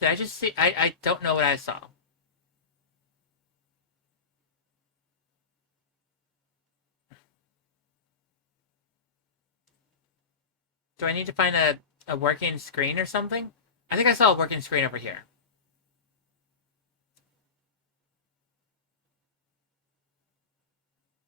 Did I just see. I don't know what I saw. Do I need to find a working screen or something? I think I saw a working screen over here.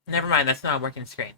Never mind, that's not a working screen.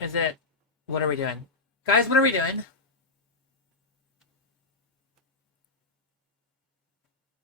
Is it? What are we doing? Guys, what are we doing?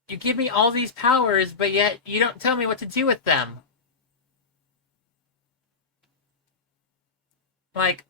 You give me all these powers, but yet you don't tell me what to do with them. Like,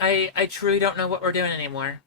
I truly don't know what we're doing anymore.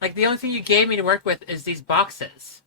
Like, the only thing you gave me to work with is these boxes.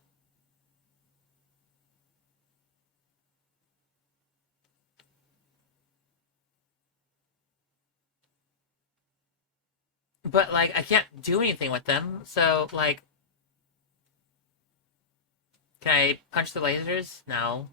But, like, I can't do anything with them, so, like... Can I punch the lasers? No.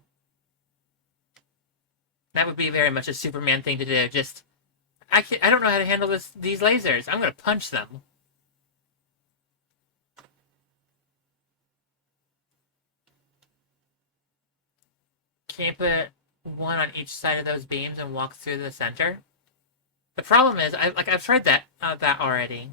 That would be very much a Superman thing to do. Just... I don't know how to handle these lasers. I'm gonna punch them. Can you put one on each side of those beams and walk through the center? The problem is, I've tried that already.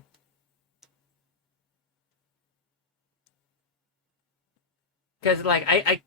Because like I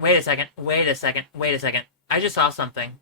wait a second, wait a second, wait a second. I just saw something.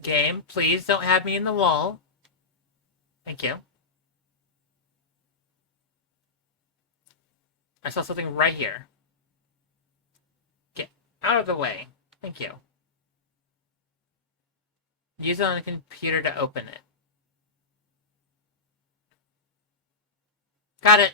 Game, please don't have me in the wall. Thank you. I saw something right here. Get out of the way. Thank you. Use it on the computer to open it. Got it.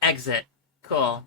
Exit. Cool.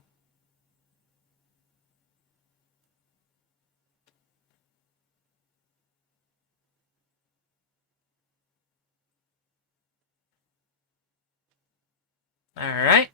Alright.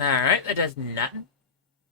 Alright, that does nothing.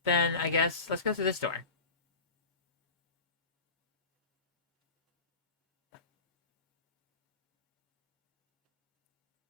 Then I guess let's go through this door.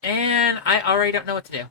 And I already don't know what to do.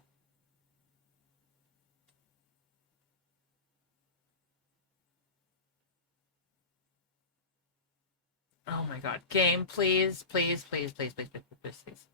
Oh my god. Game, please, please, please, please, please, please, please, please.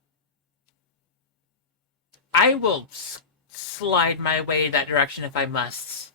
I will slide my way that direction if I must.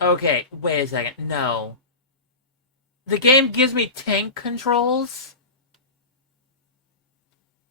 Okay, wait a second. No. The game gives me tank controls?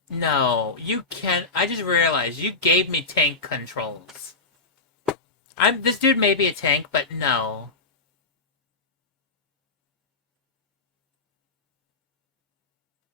No, you can't. I just realized you gave me tank controls. This dude may be a tank, but no.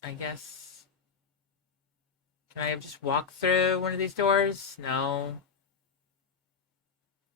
I guess. Can I just walk through one of these doors? No.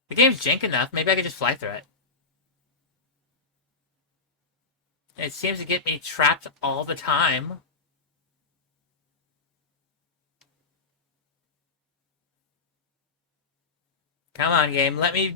The game's jank enough. Maybe I could just fly through it. It seems to get me trapped all the time. Come on, game. Let me.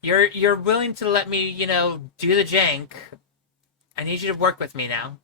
You're willing to let me, do the jank. I need you to work with me now.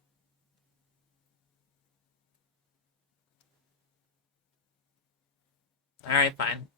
All right, fine.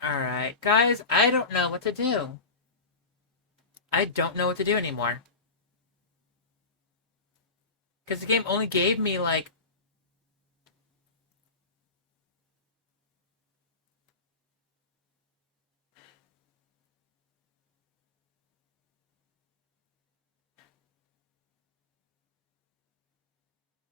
All right, guys. I don't know what to do. I don't know what to do anymore. Because the game only gave me, like...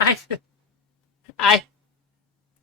I... I...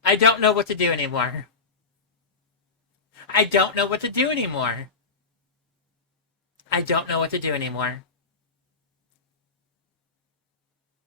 I don't know what to do anymore. I don't know what to do anymore. I don't know what to do anymore.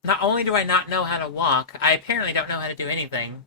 Not only do I not know how to walk, I apparently don't know how to do anything.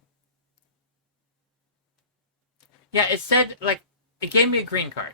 Yeah, it said, like, it gave me a green card.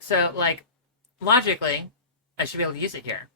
So, like, logically, I should be able to use it here.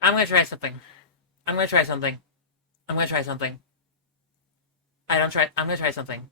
I'm gonna try something. I'm gonna try something. I'm gonna try something. I don't try. I'm gonna try something.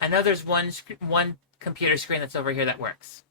I know there's one computer screen that's over here that works.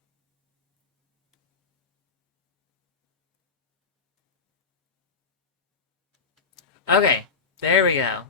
Okay, there we go.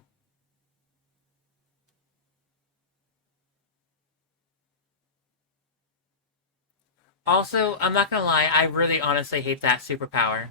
Also, I'm not gonna lie, I really honestly hate that superpower.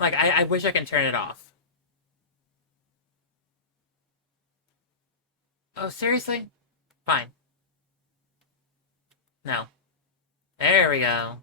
Like, I wish I can turn it off. Oh, seriously? Fine. No. There we go.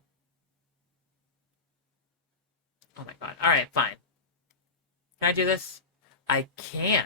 Oh my god. Alright, fine. Can I do this? I can.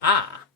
Ah.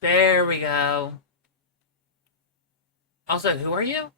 There we go. Also, who are you?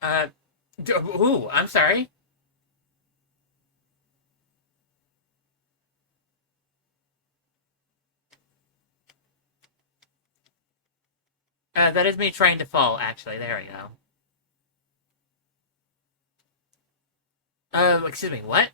Uh, ooh, I'm sorry. That is me trying to fall, actually. There we go. Excuse me, what?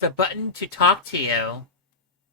The button to talk to you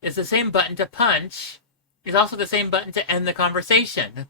is the same button to punch. Is also the same button to end the conversation.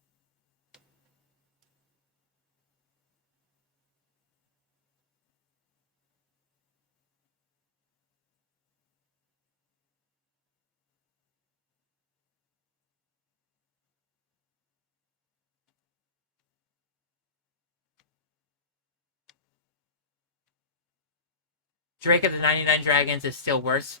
Drake of the 99 Dragons is still worse.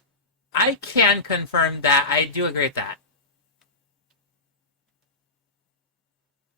I can confirm that. I do agree with that.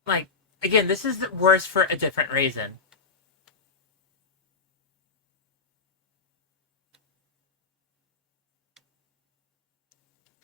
Like, again, this is worse for a different reason.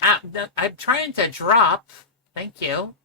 Ah, I'm trying to drop. Thank you.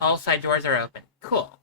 All side doors are open. Cool.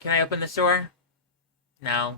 Can I open this door? No.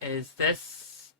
Is this...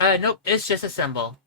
nope, it's just a symbol.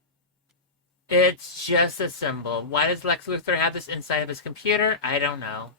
It's just a symbol. Why does Lex Luthor have this inside of his computer? I don't know.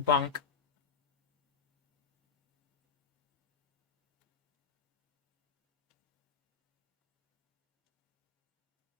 Bonk.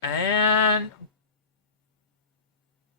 And...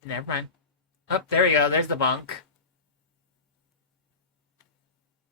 Never mind. Oh, there we go. There's the bunk.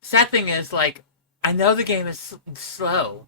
Sad thing is, like, I know the game is slow,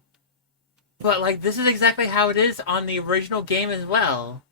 but, like, this is exactly how it is on the original game as well.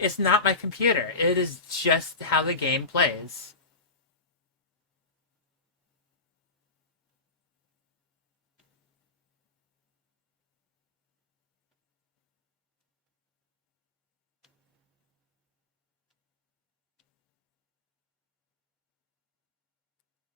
It's not my computer. It is just how the game plays.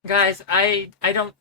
Guys, I don't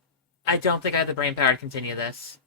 think I have the brain power to continue this.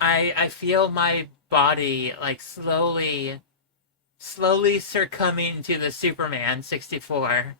I feel my body like slowly succumbing to the Superman 64.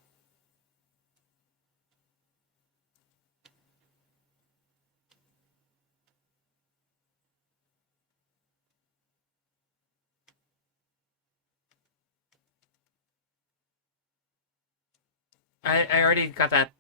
I already got that.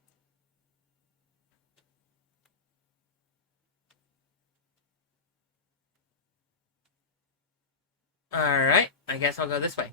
Alright, I guess I'll go this way.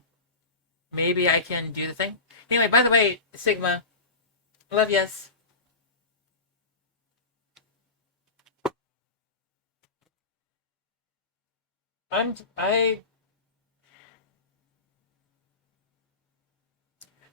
Maybe I can do the thing. Anyway, by the way, Sigma, love yes. I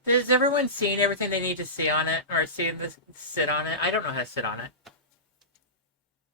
Has everyone seen everything they need to see on it or see this sit on it? I don't know how to sit on it.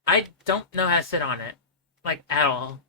I don't know how to sit on it. Like at all.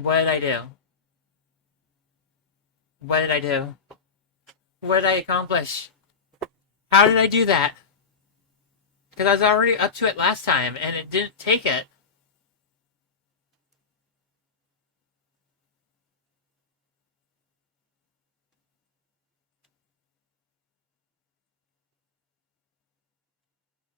What did I do? What did I do? What did I accomplish? How did I do that? Because I was already up to it last time and it didn't take it.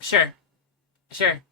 Sure, sure.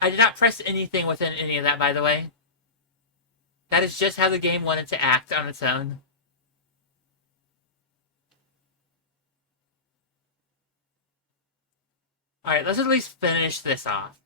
I did not press anything within any of that, by the way. That is just how the game wanted to act on its own. Alright, let's at least finish this off.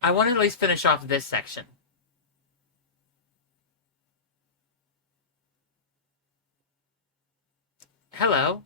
I want to at least finish off this section. Hello.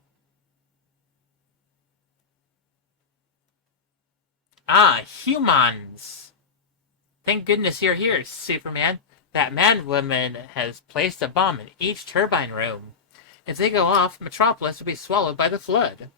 Ah, humans. Thank goodness you're here, Superman. That mad woman has placed a bomb in each turbine room. If they go off, Metropolis will be swallowed by the flood.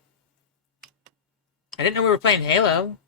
I didn't know we were playing Halo.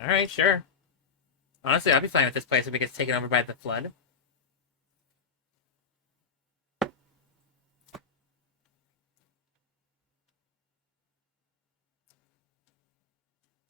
Alright, sure. Honestly, I'll be fine with this place if it gets taken over by the flood.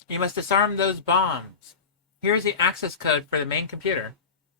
You must disarm those bombs. Here's the access code for the main computer.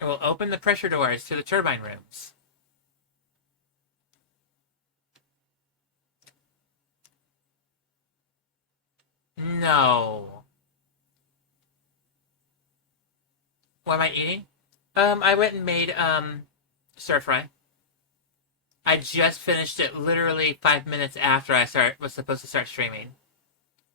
It will open the pressure doors to the turbine rooms. No. What am I eating? I went and made, stir fry. I just finished it literally 5 minutes after I was supposed to start streaming.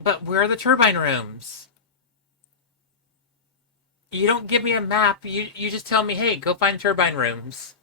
But where are the turbine rooms? You don't give me a map. You just tell me, hey, go find turbine rooms.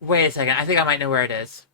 Wait a second. I think I might know where it is.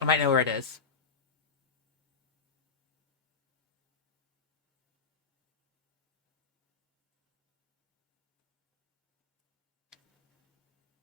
I might know where it is.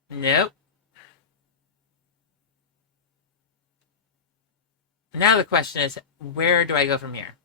Nope. Now the question is, where do I go from here?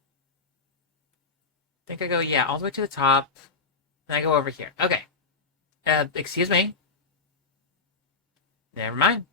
I think I go, yeah, all the way to the top. Then I go over here. Okay. Excuse me. Never mind.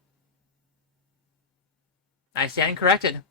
I stand corrected.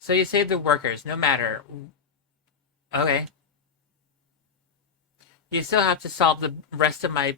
So you save the workers, no matter. Okay. You still have to solve the rest of my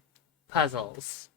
puzzles.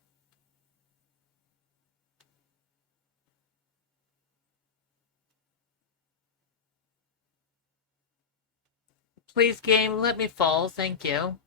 Please, game, let me fall, thank you.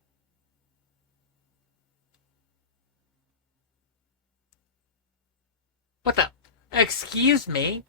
Excuse me?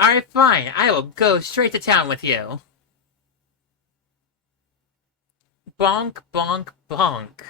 Alright, fine. I will go straight to town with you. Bonk, bonk, bonk.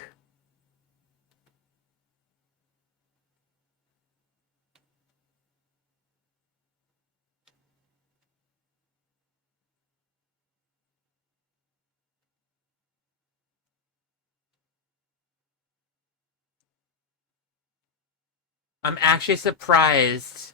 I'm actually surprised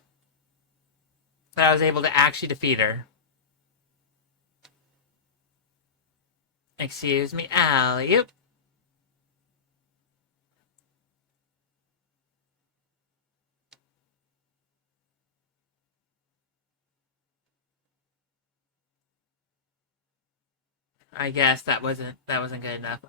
that I was able to actually defeat her. Excuse me, alley-oop. I guess that wasn't good enough.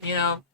You know,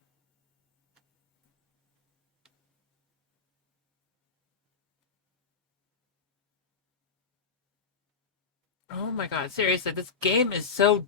oh my god, seriously, this game is so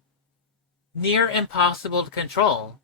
near impossible to control.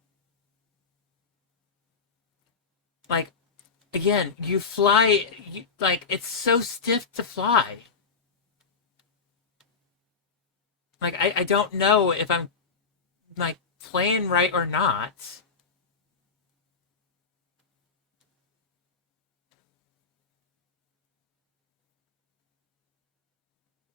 Like, again, you fly, like, it's so stiff to fly. Like, I don't know if I'm, like, playing right or not.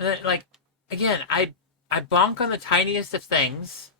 And then, like, again, I bonk on the tiniest of things.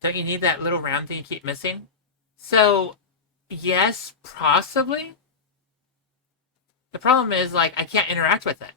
Don't you need that little round thing you keep missing? So, yes, possibly. The problem is, like, I can't interact with it.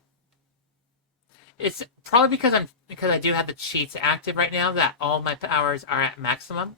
It's probably because I do have the cheats active right now that all my powers are at maximum.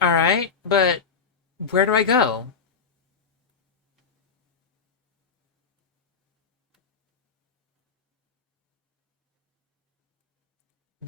All right, but where do I go?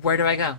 Where do I go?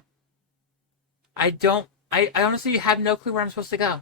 I don't. I honestly have no clue where I'm supposed to go.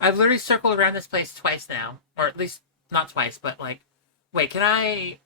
I've literally circled around this place twice now, or at least not twice, but like, wait, can I?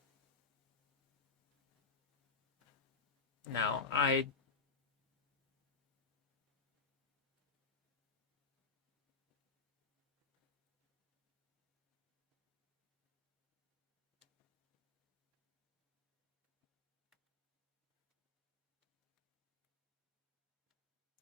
No, I.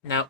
No.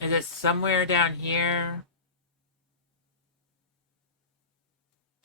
Is it somewhere down here?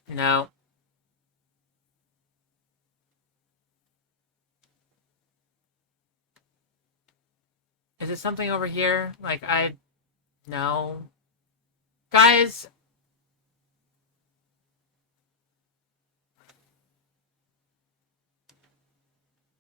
No. Is it something over here? Like I. No. Guys,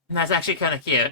that's actually kind of cute.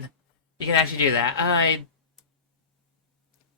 You can actually do that. I,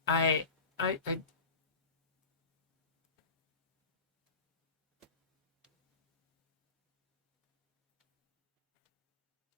I, I,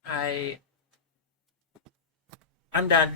I, I'm done.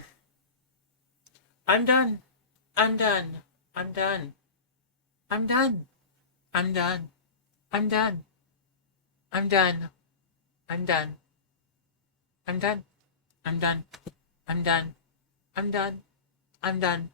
I'm done. I'm done. I'm done. I'm done. I'm done. I'm done. I'm done. I'm done. I'm done. I'm done. I'm done. I'm done. I'm done.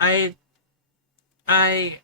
I, I,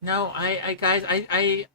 no, guys, I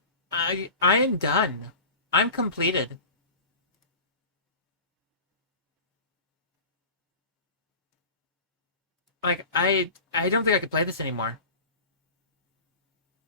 am done. I'm completed. Like, I don't think I could play this anymore.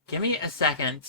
Give me a second.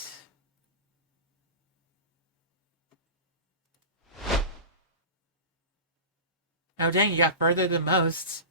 Oh, dang, you got further than most.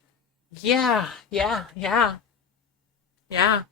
Yeah, yeah, yeah, yeah.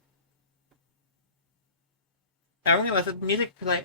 I only left the music play.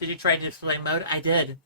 Did you try display mode? I did.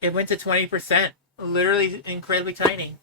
It went to 20%. Literally incredibly tiny.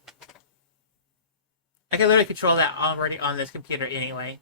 I can literally control that already on this computer anyway.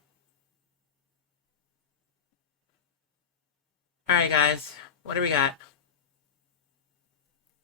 Alright, guys. What do we got?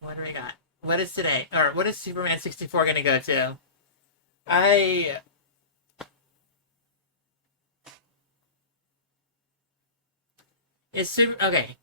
What do we got? What is today? Or what is Superman 64 gonna go to? I. Is Super. Okay.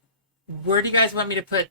Where do you guys want me to put.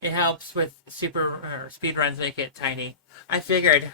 It helps with super or speed runs, make it tiny. I figured.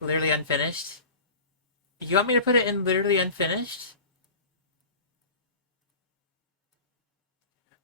Literally unfinished. You want me to put it in literally unfinished?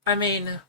I mean,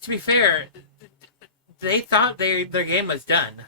to be fair, they thought their game was done.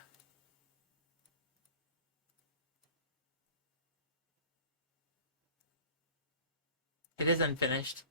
It is unfinished.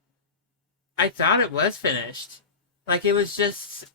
I thought it was finished. Like it was just.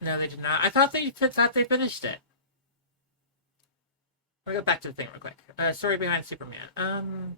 No, they did not. I thought they finished it. We'll go back to the thing real quick. Story behind Superman.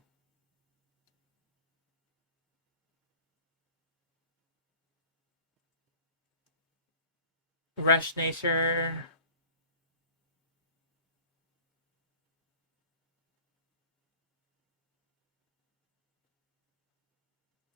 Rush Nature.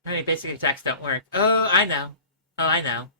I mean, basic attacks don't work. Oh, I know. Oh, I know.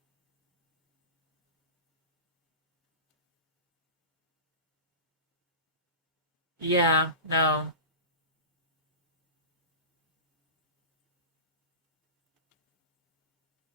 Yeah, no.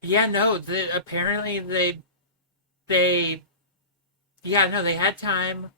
Yeah, no. Apparently they yeah, no, they had time.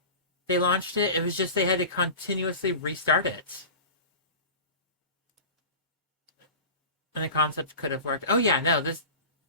They launched it. It was just they had to continuously restart it. And the concept could have worked. Oh yeah, no, this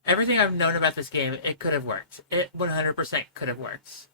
everything I've known about this game, it could have worked. It 100% could have worked.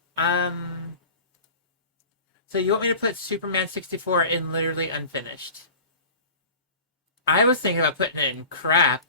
So you want me to put Superman 64 in literally unfinished? I was thinking about putting it in crap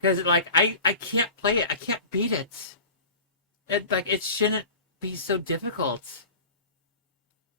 because like I can't play it. I can't beat it. It shouldn't be so difficult.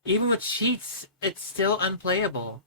Even with cheats, it's still unplayable.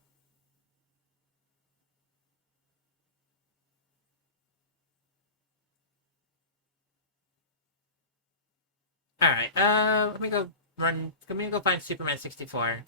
All right. Let me go run. Let me go find Superman 64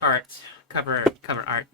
art cover art.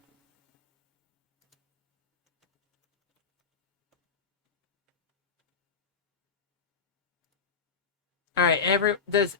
All right. There's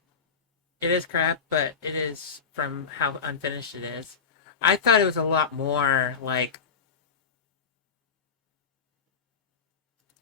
it is crap, but it is from how unfinished it is. I thought it was a lot more like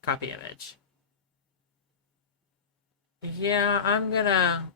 copy image. Yeah, I'm gonna.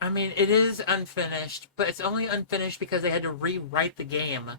I mean, it is unfinished, but it's only unfinished because they had to rewrite the game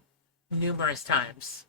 numerous times.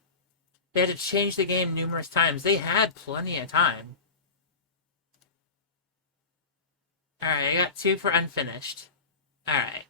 They had to change the game numerous times. They had plenty of time. All right, I got two for unfinished. All right.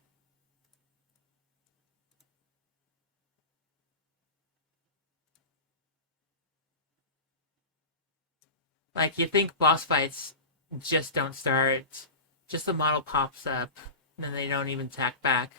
Like you think boss fights just don't start, just the model pops up, and then they don't even attack back.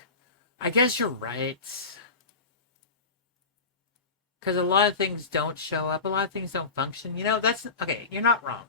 I guess you're right. Because a lot of things don't show up, a lot of things don't function. You know, that's okay. You're not wrong.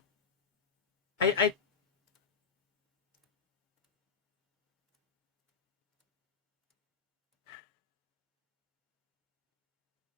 I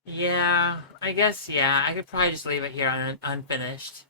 yeah, I guess yeah. I could probably just leave it here unfinished.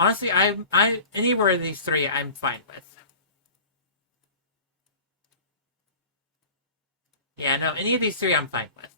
Honestly, I anywhere of these three, I'm fine with. Yeah, no, any of these three, I'm fine with.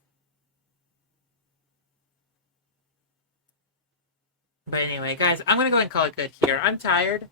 But anyway, guys, I'm gonna go ahead and call it good here. I'm tired.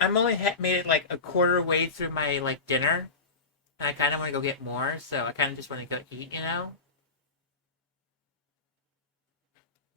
I'm only made it like a quarter way through my like dinner, and I kind of want to go get more. So I kind of just want to go eat, you know.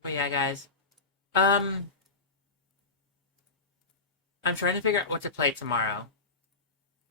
But yeah, guys. Um, I'm trying to figure out what to play tomorrow.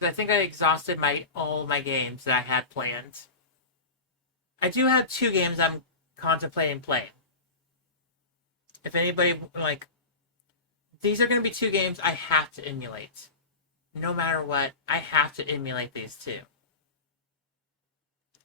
I think I exhausted my all my games that I had planned. I do have two games I'm contemplating playing. if anybody, like, these are going to be two games I have to emulate. No matter what, I have to emulate these two.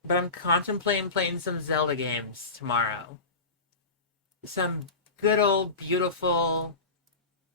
But I'm contemplating playing some Zelda games tomorrow. Some good old, beautiful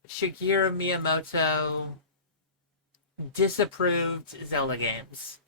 Shigeru Miyamoto disapproved Zelda games.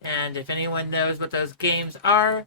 And if anyone knows what those games are,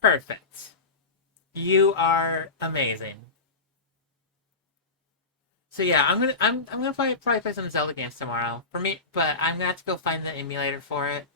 perfect. You are amazing. So yeah, I'm gonna probably play some Zelda games tomorrow for me, but I'm gonna have to go find the emulator for it.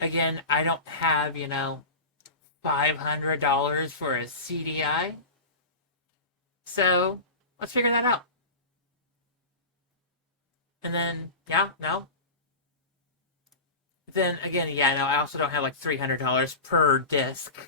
Again, I don't have $500 for a CDI, so let's figure that out. And then yeah, no. Then again, yeah, no, I also don't have like $300 per disc.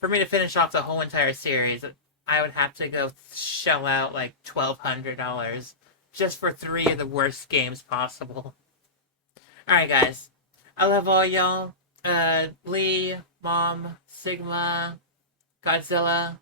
For me to finish off the whole entire series, I would have to go shell out like $1,200 just for three of the worst games possible. Alright, guys. I love all y'all. Lee, Mom, Sigma, Godzilla,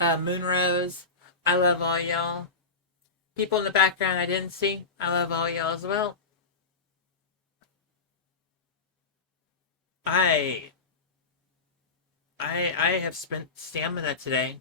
Moonrose. I love all y'all. People in the background I didn't see. I love all y'all as well. I I have spent stamina today.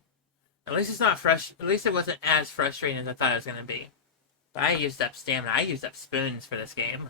At least it's not fresh. At least it wasn't as frustrating as I thought it was gonna be. But I used up stamina. I used up spoons for this game.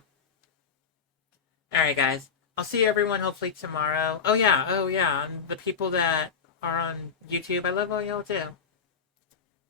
All right, guys. I'll see everyone hopefully tomorrow. Oh yeah. And the people that are on YouTube, I love all y'all too.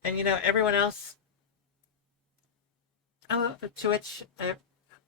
And everyone else. I love Twitch.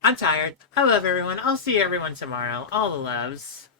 I'm tired. I love everyone. I'll see everyone tomorrow. All the loves.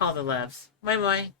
All the loves. Bye bye.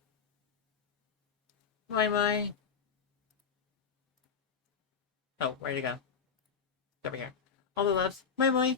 Bye bye. Oh, where'd it go? It's over here. All the loves. Bye bye.